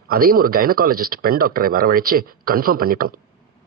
அதையும் ஒரு கைனகாலஜிஸ்ட் பெண் டாக்டரை வரவழைச்சு கன்ஃபார்ம் பண்ணிட்டோம்.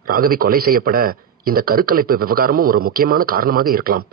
ராகவி கொலை செய்யப்பட இந்த கருக்கலைப்பு விவகாரமும் ஒரு முக்கியமான காரணமாக இருக்கலாம்.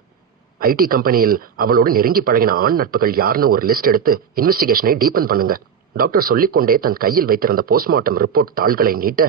IT கம்பெனியில் அவளோடு நெருங்கி பழகின ஆண் நட்புகள் யாருன்னு ஒரு லிஸ்ட் எடுத்து இன்வெஸ்டிகேஷனை டீப்பன் பண்ணுங்க. டாக்டர் சொல்லிக்கொண்டே தன் கையில் வைத்திருந்த போஸ்ட்மார்ட்டம் ரிப்போர்ட் தாள்களை நீட்ட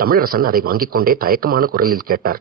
தமிழரசன் அதை வாங்கிக் கொண்டே தயக்கமான குரலில் கேட்டார்.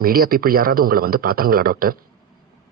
மீடியா பீப்புள் யாராவது உங்களை வந்து பார்த்தாங்களா டாக்டர்?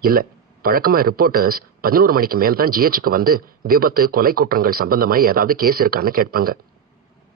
இல்ல, வழக்கமா ரிப்போர்ட்டர்ஸ் 11 மணிக்கு மேல் தான் GHக்கு வந்து விபத்து கொலை குற்றங்கள் சம்பந்தமாய் ஏதாவது கேஸ் இருக்கான்னு கேட்பாங்க.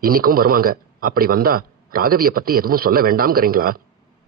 இன்னைக்கும் வருவாங்க. அப்படி வந்தா ராகவியை பத்தி எதுவும் சொல்ல வேண்டாம்ங்கிறீங்களா?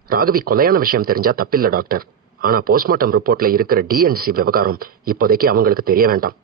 ராகவி கொலையான விஷயம் தெரிஞ்சா தப்பில்ல டாக்டர். ஆனா போஸ்ட்மார்ட்டம் ரிப்போர்ட்ல இருக்கிற DNC விவகாரம் இப்போதைக்கு அவங்களுக்கு தெரிய வேண்டாம்.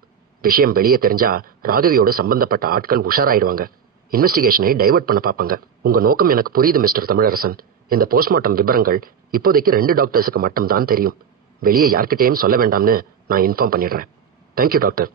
விஷயம் வெளியே தெரிஞ்சா ராகவியோடு சம்பந்தப்பட்ட ஆட்கள் உஷாராயிடுவாங்க. இன்வெஸ்டிகேஷனை டைவர்ட் பண்ண பார்ப்பாங்க. உங்க நோக்கம் எனக்கு புரியுது மிஸ்டர் தமிழரசன். இந்த போஸ்ட்மார்ட்டம் விவரங்கள் இப்போதைக்கு 2 டாக்டர்ஸுக்கு மட்டும் தான் தெரியும். வெளியே யார்கிட்டையும் சொல்ல வேண்டாம்னு நான் இன்ஃபார்ம் பண்ணிடுறேன். Thank you doctor.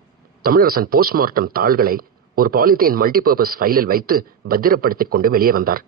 தமிழரசன் போஸ்ட்மார்ட்டம் தாள்களை ஒரு பாலித்தீன் மல்டிபர்பஸ் ஃபைலில் வைத்து பத்திரப்படுத்திக் கொண்டு வெளியே வந்தார்.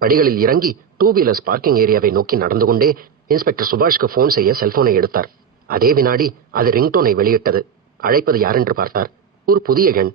படிகளில் இறங்கி 2 வீலர்ஸ் பார்க்கிங் ஏரியாவை நோக்கி நடந்து கொண்டே இன்ஸ்பெக்டர் சுபாஷ்க்கு போன் செய்ய செல்போனை எடுத்தார். அதே வினாடி அது ரிங்டோனை வெளியிட்டது. அழைப்பது யாரென்று பார்த்தார். ஒரு புதிய எண்.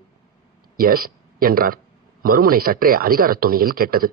எஸ் என்றார். மறுமுனை சற்றே அதிகார துணியில் கேட்டது.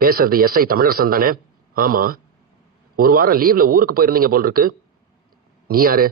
பேசுறது SI தமிழரசன் தானே? ஆமா. ஒரு வாரம் லீவ்ல ஊருக்கு போயிருந்தீங்க போல் இருக்கு. நீ யாரு?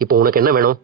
இப்போ உனக்கு என்ன வேணும்?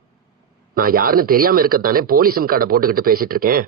நான் யாருன்னு தெரியாம இருக்கத்தானே போலீஸ் சிம் கார்டை போட்டுக்கிட்டு பேசிட்டு இருக்கேன்.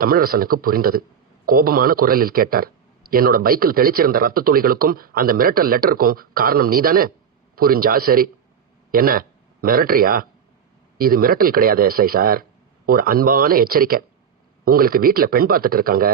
தமிழரசனுக்கு புரிந்தது. கோபமான குரலில் கேட்டார். என்னோட பைக்கில் தெளிச்சிருந்த ரத்த துளிகளுக்கும் அந்த மிரட்டல் லெட்டருக்கும் காரணம் நீதானே? புரிஞ்சா சரி. என்ன மிரட்டரியா? இது மிரட்டல் கிடையாது SI சார். ஒரு அன்பான எச்சரிக்கை. உங்களுக்கு வீட்டுல பெண் பார்த்துட்டு இருக்காங்க.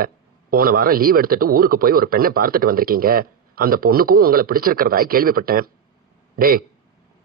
போன வாரம் லீவ் எடுத்துட்டு ஊருக்கு போய் ஒரு பெண்ணை பார்த்துட்டு வந்திருக்கீங்க. அந்த பொண்ணுக்கும் உங்களை பிடிச்சிருக்கிறதாய் கேள்விப்பட்டேன். டே,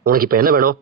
உனக்கு இப்ப என்ன வேணும்?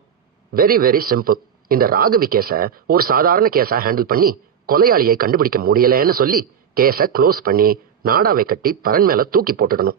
Very very simple. இந்த ராகவி கேஸ ஒரு சாதாரண கேஸா ஹேண்டில் பண்ணி கொலையாளியை கண்டுபிடிக்க முடியலன்னு சொல்லி கேஸ க்ளோஸ் பண்ணி நாடாவை கட்டி பரன் மேல தூக்கி போட்டுடணும்.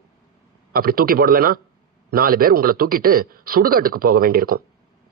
அப்படி தூக்கி போடலனா 4 பேர் உங்களை தூக்கிட்டு சுடுகாட்டுக்கு போக வேண்டியிருக்கும்.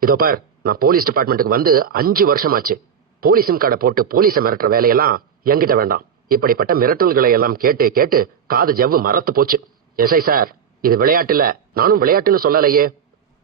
இதோ பார், நான் போலீஸ் டிபார்ட்மெண்ட்டுக்கு வந்து 5 வருஷம் ஆச்சு. போலீஸ் சிம் கார்டை போட்டு போலீஸை மிரட்டுற வேலையெல்லாம் என்கிட்ட வேண்டாம். இப்படிப்பட்ட மிரட்டல்களை எல்லாம் கேட்டு கேட்டு காது ஜவ்வு மரத்து போச்சு. SI சார், இது விளையாட்டு இல்ல. நானும் விளையாட்டுன்னு சொல்லலையே.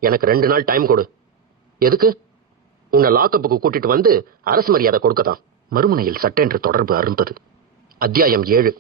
எனக்கு 2 நாள் டைம் கொடு. எதுக்கு? உன்னை லாக்கப்புக்கு கூட்டிட்டு வந்து அரசு மரியாதை கொடுக்கதான். மறுமுனையில் சட்டென்று தொடர்பு அருந்தது. அத்தியாயம் 7.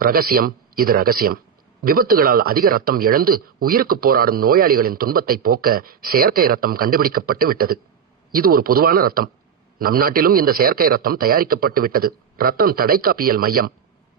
ரகசியம், இது ரகசியம். விபத்துகளால் அதிக ரத்தம் இழந்து உயிருக்கு போராடும் நோயாளிகளின் துன்பத்தை போக்க செயற்கை ரத்தம் கண்டுபிடிக்கப்பட்டு விட்டது. இது ஒரு பொதுவான ரத்தம். நம் நாட்டிலும் இந்த செயற்கை ரத்தம் தயாரிக்கப்பட்டு விட்டது. ரத்தம் தடைக்காப்பியல் மையம்,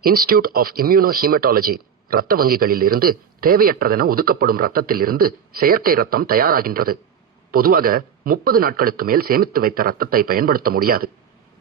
இன்ஸ்டிடியூட் ஆஃப் இம்யூனோ ஹீமட்டாலஜி இரத்த வங்கிகளில் இருந்து தேவையற்றதென ஒதுக்கப்படும் இரத்தத்தில் இருந்து செயற்கை இரத்தம் தயாராகின்றது. பொதுவாக 30 நாட்களுக்கு மேல் சேமித்து வைத்த இரத்தத்தை பயன்படுத்த முடியாது.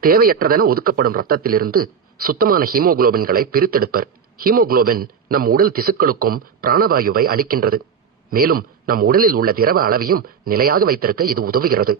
தேவையற்றதென ஒதுக்கப்படும் இரத்தத்திலிருந்து சுத்தமான ஹீமோகுளோபின்களை பிரித்தெடுப்பர். ஹீமோகுளோபின் நம் உடல் திசுக்களுக்கும் பிராணவாயுவை அளிக்கின்றது. மேலும் நம் உடலில் உள்ள திரவ அளவையும் நிலையாக வைத்திருக்க இது உதவுகிறது.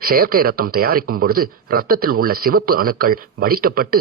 செயற்கை இரத்தம் தயாரிக்கும் பொழுது இரத்தத்தில் உள்ள சிவப்பு அணுக்கள் வடிக்கப்பட்டு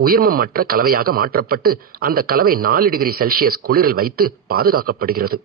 உயிர்மமற்ற கலவையாக மாற்றப்பட்டு அந்த கலவை 4 டிகிரி செல்சியஸ் குளிரில் வைத்து பாதுகாக்கப்படுகிறது.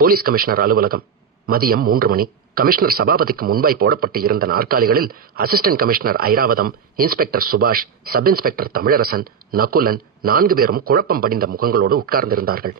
போலீஸ் கமிஷனர் அலுவலகம். மதியம் 3 மணி. கமிஷனர் சபாபதிக்கு முன்பாய் போடப்பட்டு இருந்த நாற்காலிகளில் அசிஸ்டன்ட் கமிஷனர் ஐராவதம், இன்ஸ்பெக்டர் சுபாஷ், சப் இன்ஸ்பெக்டர் தமிழரசன், நகுலன் 4 பேரும் குழப்பம் படிந்த முகங்களோடு உட்கார்ந்திருந்தார்கள்.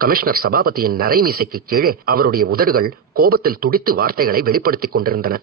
கமிஷனர் சபாபதியின் நரைமீசைக்கு கீழே அவருடைய உதடுகள் கோபத்தில் துடித்து வார்த்தைகளை வெளிப்படுத்திக் கொண்டிருந்தன.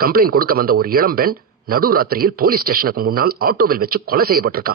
கம்ப்ளைண்ட் கொடுக்க வந்த ஒரு இளம்பெண் நடுராத்திரியில் போலீஸ் ஸ்டேஷனுக்கு முன்னால் ஆட்டோவில் வச்சு கொலை செய்யப்பட்டிருக்கா.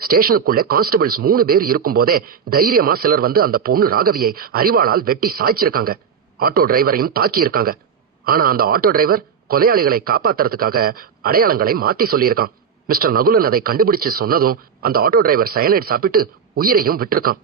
ஸ்டேஷனுக்குள்ளே கான்ஸ்டபிள்ஸ் 3 பேர் இருக்கும் போதே தைரியமா சிலர் வந்து அந்த பொண்ணு ராகவியை அரிவாளால் வெட்டி சாய்ச்சிருக்காங்க. ஆட்டோ டிரைவரையும் தாக்கி இருக்காங்க. ஆனா அந்த ஆட்டோ டிரைவர் கொலையாளிகளை காப்பாத்துறதுக்காக அடையாளங்களை மாத்தி சொல்லியிருக்கான். மிஸ்டர் நகுலன் அதை கண்டுபிடிச்சு சொன்னதும் அந்த ஆட்டோ டிரைவர் சயனைட் சாப்பிட்டு உயிரையும் விட்டிருக்கான்.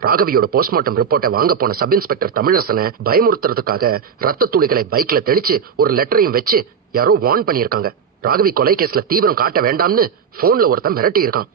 ராகவியோட போஸ்ட்மார்ட்டம் ரிப்போர்ட்டை வாங்க போன சப் இன்ஸ்பெக்டர் தமிழரசனை பயமுறுத்துறதுக்காக ரத்த துளிகளை பைக்ல தெளிச்சு ஒரு லெட்டரையும் வச்சு யாரோ வார்ன் பண்ணியிருக்காங்க. ராகவி கொலை கேஸ்ல தீவிரம் காட்ட வேண்டாம்னு போன்ல ஒருத்தன் மிரட்டி இருக்கான்.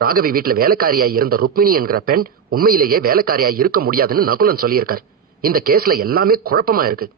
ராகவி வீட்டுல வேலைக்காரியாய் இருந்த ருக்மிணி என்கிற பெண் உண்மையிலேயே வேலைக்காரியாய் இருக்க முடியாதுன்னு நகுலன் சொல்லியிருக்கார். இந்த கேஸ்ல எல்லாமே குழப்பமா இருக்கு.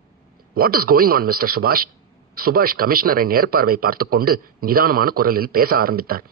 What is going on mister சுபாஷ்? சுபாஷ் கமிஷனரை நேர்பார்வை பார்த்துக் கொண்டு நிதானமான குரலில் பேச ஆரம்பித்தார்.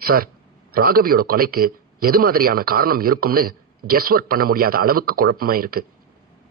சார், ராகவியோட கொலைக்கு எது மாதிரியான காரணம் இருக்கும்னு கெஸ் ஒர்க் பண்ண முடியாத அளவுக்கு குழப்பமா இருக்கு.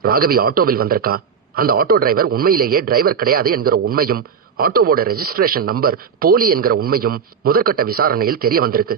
ராகவி ஆட்டோவில் வந்திருக்கா. அந்த ஆட்டோ டிரைவர் உண்மையிலேயே டிரைவர் கிடையாது என்கிற உண்மையும் ஆட்டோவோட ரெஜிஸ்ட்ரேஷன் நம்பர் போலி என்கிற உண்மையும் முதற்கட்ட விசாரணையில் தெரிய வந்திருக்கு.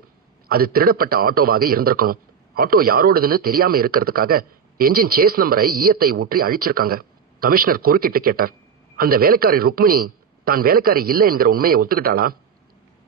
அது திருடப்பட்ட ஆட்டோவாக இருந்திருக்கணும். ஆட்டோ யாரோடதுன்னு தெரியாம இருக்கிறதுக்காக என்ஜின் சேஸ் நம்பரை ஈயத்தை ஊற்றி அழிச்சிருக்காங்க. கமிஷனர் குறுக்கிட்டு கேட்டார். அந்த வேலைக்காரி ருக்மிணி தான் வேலைக்காரி இல்லை என்கிற உண்மையை ஒத்துக்கிட்டாளா?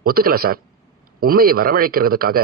ஒத்துக்கல சார். உண்மையை வரவழைக்கிறதுக்காக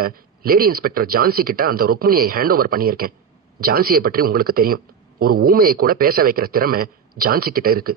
லேடி இன்ஸ்பெக்டர் ஜான்சி கிட்ட அந்த ருக்மிணியை ஹேண்ட் ஓவர் பண்ணியிருக்கேன். ஜான்சியை பற்றி உங்களுக்கு தெரியும். ஒரு ஊமையை கூட பேச வைக்கிற திறமை ஜான்சி கிட்ட இருக்கு.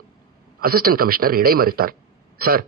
அசிஸ்டன்ட் கமிஷனர் இடைமறித்தார். சார்,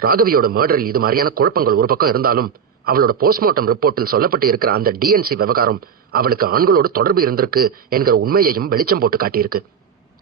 ராகவியோட மர்டரில் இது மாதிரியான குழப்பங்கள் ஒரு பக்கம் இருந்தாலும் அவளோட போஸ்ட்மார்ட்டம் ரிப்போர்ட்டில் சொல்லப்பட்டு இருக்கிற அந்த டிஎன்சி விவகாரம் அவளுக்கு ஆண்களோடு தொடர்பு இருந்திருக்கு என்கிற உண்மையையும் வெளிச்சம் போட்டு காட்டியிருக்கு.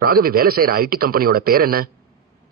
ராகவி வேலை செய்யற ஐடி கம்பெனியோட பேர் என்ன?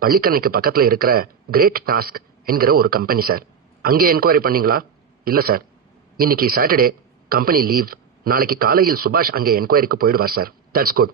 பள்ளிக்கண்ணைக்கு பக்கத்துல இருக்கிற கிரேட் டாஸ்க் என்கிற ஒரு கம்பெனி சார். அங்கே என்கொயரி பண்ணீங்களா? இல்ல சார். இன்னைக்கு சாட்டர்டே, கம்பெனி லீவ். நாளைக்கு காலையில் சுபாஷ் அங்கே என்கொயரிக்கு போயிடுவார் சார். That's good.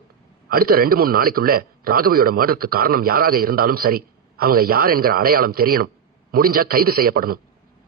அடுத்த 2-3 நாளைக்குள்ள ராகவியோட மர்டருக்கு காரணம் யாராக இருந்தாலும் சரி, அவங்க யார் என்கிற அடையாளம் தெரியணும். முடிஞ்சா கைது செய்யப்படணும்.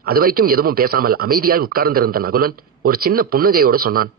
அது வரைக்கும் எதுவும் பேசாமல் அமைதியாய் உட்கார்ந்திருந்த நகுலன் ஒரு சின்ன புன்னகையோடு சொன்னான்.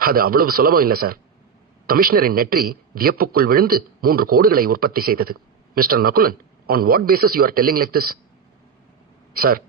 அது அவ்வளவு சுலபம் இல்ல சார். கமிஷனரின் நெற்றி வியப்புக்குள் விழுந்து 3 கோடுகளை உற்பத்தி செய்தது. Mister Nakulan, on what basis you are telling like this? Sir,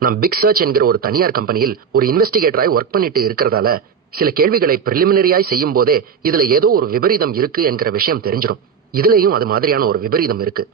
நான் பிக் சர்ச் என்கிற ஒரு தனியார் கம்பெனியில் ஒரு இன்வெஸ்டிகேட்டராய் ஒர்க் பண்ணிட்டு இருக்கிறதால சில கேள்விகளை பிரிலிமினரியாய் செய்யும் போதே இதுல ஏதோ ஒரு விபரீதம் இருக்கு என்கிற விஷயம் தெரிஞ்சிடும். இதுலயும் அது மாதிரியான ஒரு விபரீதம் இருக்கு.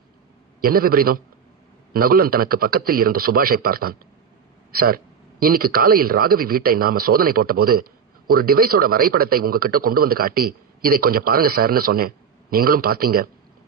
என்ன விபரீதம்? நகுலன் தனக்கு பக்கத்தில் இருந்த சுபாஷை பார்த்தான். சார், இன்னைக்கு காலையில் ராகவி வீட்டை நாம சோதனை போட்ட போது ஒரு டிவைஸோட வரைபடத்தை உங்ககிட்ட கொண்டு வந்து காட்டி இதை கொஞ்சம் பாருங்க சார்னு சொன்னேன். நீங்களும் பார்த்தீங்க.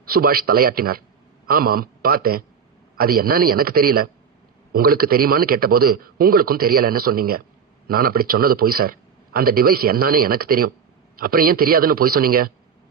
சுபாஷ் தலையாட்டினார். ஆமாம், பார்த்தேன். அது என்னன்னு எனக்கு தெரியல. உங்களுக்கு தெரியுமான்னு கேட்டபோது உங்களுக்கும் தெரியலன்னு சொன்னீங்க. நான் அப்படி சொன்னது போய் சார். அந்த டிவைஸ் என்னன்னு எனக்கு தெரியும். அப்புறம் ஏன் தெரியாதுன்னு போய் சொன்னீங்க?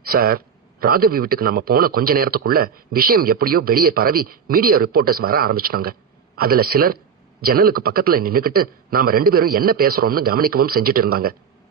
சார், ராகவி வீட்டுக்கு நம்ம போன கொஞ்ச நேரத்துக்குள்ள விஷயம் எப்படியோ வெளியே பரவி மீடியா ரிப்போர்ட்டர்ஸ் வர ஆரம்பிச்சிட்டாங்க. அதுல சிலர் ஜன்னலுக்கு பக்கத்துல நின்னுக்கிட்டு நாம 2 பேரும் என்ன பேசுறோம்னு கவனிக்கவும் செஞ்சுட்டு இருந்தாங்க.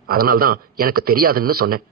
அதனால்தான் எனக்கு தெரியாதுன்னு சொன்னேன்.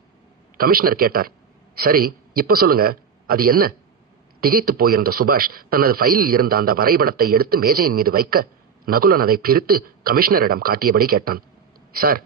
கமிஷனர் கேட்டார். சரி, இப்ப சொல்லுங்க, அது என்ன? திகைத்து போயிருந்த சுபாஷ் தனது ஃபைலில் இருந்த அந்த வரைபடத்தை எடுத்து மேஜையின் மீது வைக்க நகுலன் அதை பிரித்து கமிஷனரிடம் காட்டியபடி கேட்டான். சார்,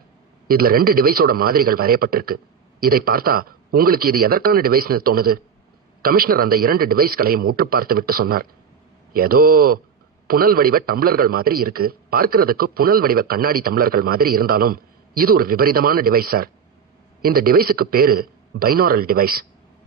இதுல 2 டிவைஸோட மாதிரிகள் வரையப்பட்டிருக்கு. இதை பார்த்தா உங்களுக்கு இது எதற்கான டிவைஸ்னு தோணுது? கமிஷனர் அந்த 2 டிவைஸ்களையும் உற்று பார்த்து விட்டு சொன்னார். ஏதோ புனல் வடிவ டம்ளர்கள் மாதிரி இருக்கு. பார்க்கிறதுக்கு புனல் வடிவ கண்ணாடி டம்ளர்கள் மாதிரி இருந்தாலும் இது ஒரு விபரீதமான டிவைஸ் சார். இந்த டிவைஸுக்கு பேரு பைனாரல் டிவைஸ்.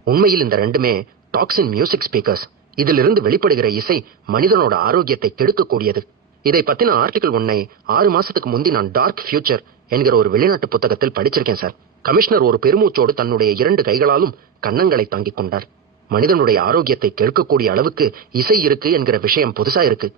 உண்மையில் இந்த 2மே டாக்ஸின் மியூசிக் ஸ்பீக்கர்ஸ். இதிலிருந்து வெளிப்படுகிற இசை மனிதனோட ஆரோக்கியத்தை கெடுக்கக்கூடியது. இதை பத்தின ஆர்டிகல் 1 6 மாசத்துக்கு முந்தி நான் டார்க் ஃபியூச்சர் என்கிற ஒரு வெளிநாட்டு புத்தகத்தில் படிச்சிருக்கேன் சார். கமிஷனர் ஒரு பெருமூச்சோடு தன்னுடைய 2 கைகளாலும் கன்னங்களை தாங்கிக் கொண்டார். மனிதனுடைய ஆரோக்கியத்தை கெடுக்கக்கூடிய அளவுக்கு இசை இருக்கு என்கிற விஷயம் புதுசா இருக்கு.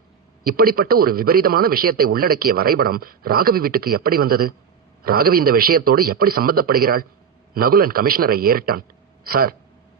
இப்படிப்பட்ட ஒரு விபரீதமான விஷயத்தை உள்ளடக்கிய வரைபடம் ராகவி வீட்டுக்கு எப்படி வந்தது? ராகவி இந்த விஷயத்தோடு எப்படி சம்பந்தப்படுகிறாள்? நகுலன் கமிஷனரை ஏறிட்டான். சார்,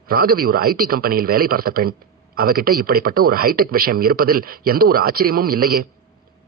ராகவி ஒரு ஐடி கம்பெனியில் வேலை பார்த்த பெண். அவகிட்ட இப்படிப்பட்ட ஒரு ஹைடெக் விஷயம் இருப்பதில் எந்த ஒரு ஆச்சரியமும் இல்லையே.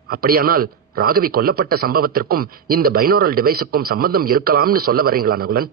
அப்படியானால் ராகவி கொல்லப்பட்ட சம்பவத்திற்கும் இந்த பைனாரல் டிவைஸுக்கும் சம்பந்தம் இருக்கலாம்னு சொல்ல வரீங்களா நகுலன்?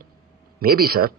Maybe sir.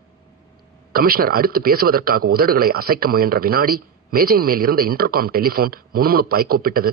கமிஷனர் அடுத்து பேசுவதற்காக உதடுகளை அசைக்க முயன்ற வினாடி மேஜையின் மேல் இருந்த இன்டர்காம் டெலிபோன் முணுமுணுப்பாய் கூப்பிட்டது.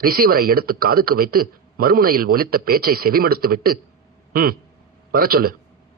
ரிசீவரை எடுத்து காதுக்கு வைத்து மறுமுனையில் ஒலித்த பேச்சை செவிமடுத்து விட்டு வர சொல்லு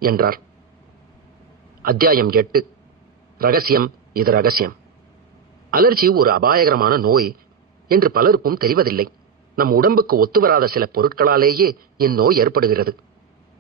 என்றார். அத்தியாயம் 8. ரகசியம், இது ரகசியம். அலர்ஜி ஒரு அபாயகரமான நோய் என்று பலருக்கும் தெரிவதில்லை. நம் உடம்புக்கு ஒத்துவராத சில பொருட்களாலேயே இந்நோய் ஏற்படுகிறது.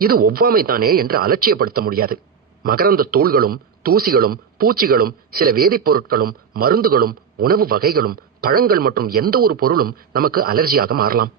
இது ஒவ்வாமை தானே என்று அலட்சியப்படுத்த முடியாது. மகரந்த தூள்களும் தூசிகளும் பூச்சிகளும் சில வேதிப்பொருட்களும் மருந்துகளும் உணவு வகைகளும் பழங்கள் மற்றும் எந்த ஒரு பொருளும் நமக்கு அலர்ஜியாக மாறலாம்.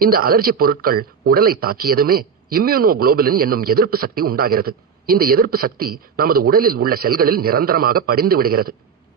இந்த அலர்ஜி பொருட்கள் உடலை தாக்கியதுமே இம்யூனோகுளோபுலின் என்னும் எதிர்ப்பு சக்தி உண்டாகிறது. இந்த எதிர்ப்பு சக்தி நமது உடலில் உள்ள செல்களில் நிரந்தரமாக படிந்து விடுகிறது.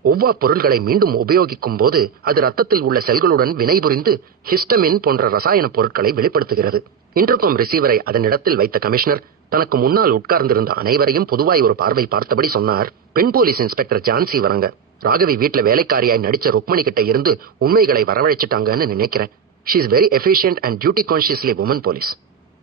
ஒவ்வா பொருள்களை மீண்டும் உபயோகிக்கும் போது அது ரத்தத்தில் உள்ள செல்களுடன் வினைபுரிந்து ஹிஸ்டமின் போன்ற ரசாயன பொருட்களை வெளிப்படுத்துகிறது. இன்டர்காம் ரிசீவரை அதனிடத்தில் வைத்த கமிஷனர் தனக்கு முன்னால் உட்கார்ந்திருந்த அனைவரையும் பொதுவாய் ஒரு பார்வை பார்த்தபடி சொன்னார். பெண் போலீஸ் இன்ஸ்பெக்டர் ஜான்சி வரங்க. ராகவி வீட்டுல வேலைக்காரியாய் நடிச்ச ருக்மணி கிட்ட இருந்து உண்மைகளை வரவழைச்சிட்டாங்கன்னு நினைக்கிறேன். She is very efficient and duty consciously woman police.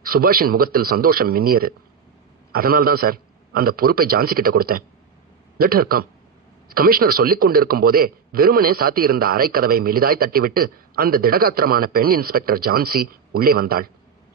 சுபாஷின் முகத்தில் சந்தோஷம் மின்னியது. அதனால்தான் சார் அந்த பொறுப்பை ஜான்சி கிட்ட கொடுத்தேன். Let her come. கமிஷனர் சொல்லிக் கொண்டிருக்கும் போதே வெறுமனே சாத்தியிருந்த அறைக்கதவை மெலிதாய் தட்டிவிட்டு அந்த திடகாத்திரமான பெண் இன்ஸ்பெக்டர் ஜான்சி உள்ளே வந்தாள்.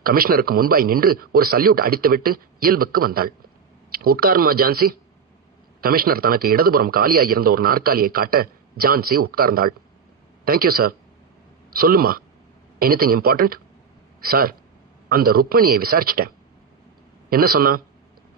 கமிஷனருக்கு முன்பாய் நின்று ஒரு சல்யூட் அடித்துவிட்டு இயல்புக்கு வந்தாள். உட்காருமா ஜான்சி. கமிஷனர் தனக்கு இடதுபுறம் காலியாய் இருந்த ஒரு நாற்காலியை காட்ட ஜான்சி உட்கார்ந்தாள். Thank you sir. சொல்லுமா, எனிதிங் இம்பார்ட்டன்ட்? சார், அந்த ருக்மணியை விசாரிச்சுட்டேன். என்ன சொன்னா?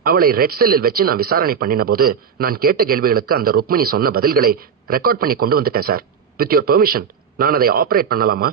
அவளை ரெட் செல்லில் வச்சு நான் விசாரணை பண்ணின போது நான் கேட்ட கேள்விகளுக்கு அந்த ருக்மணி சொன்ன பதில்களை ரெக்கார்ட் பண்ணி கொண்டு வந்துட்டேன் சார். வித் யுவர் பெர்மிஷன் நான் அதை ஆபரேட் பண்ணலாமா?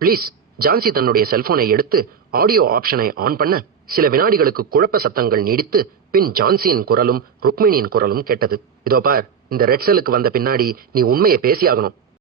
ப்ளீஸ். ஜான்சி தன்னுடைய செல்போனை எடுத்து ஆடியோ ஆப்ஷனை ஆன் பண்ண சில வினாடிகளுக்கு குழப்ப சத்தங்கள் நீடித்து பின் ஜான்சியின் குரலும் ருக்மிணியின் குரலும் கேட்டது. இதோ பார், இந்த ரெட் செல்லுக்கு வந்த பின்னாடி நீ உண்மையை பேசியாகணும்.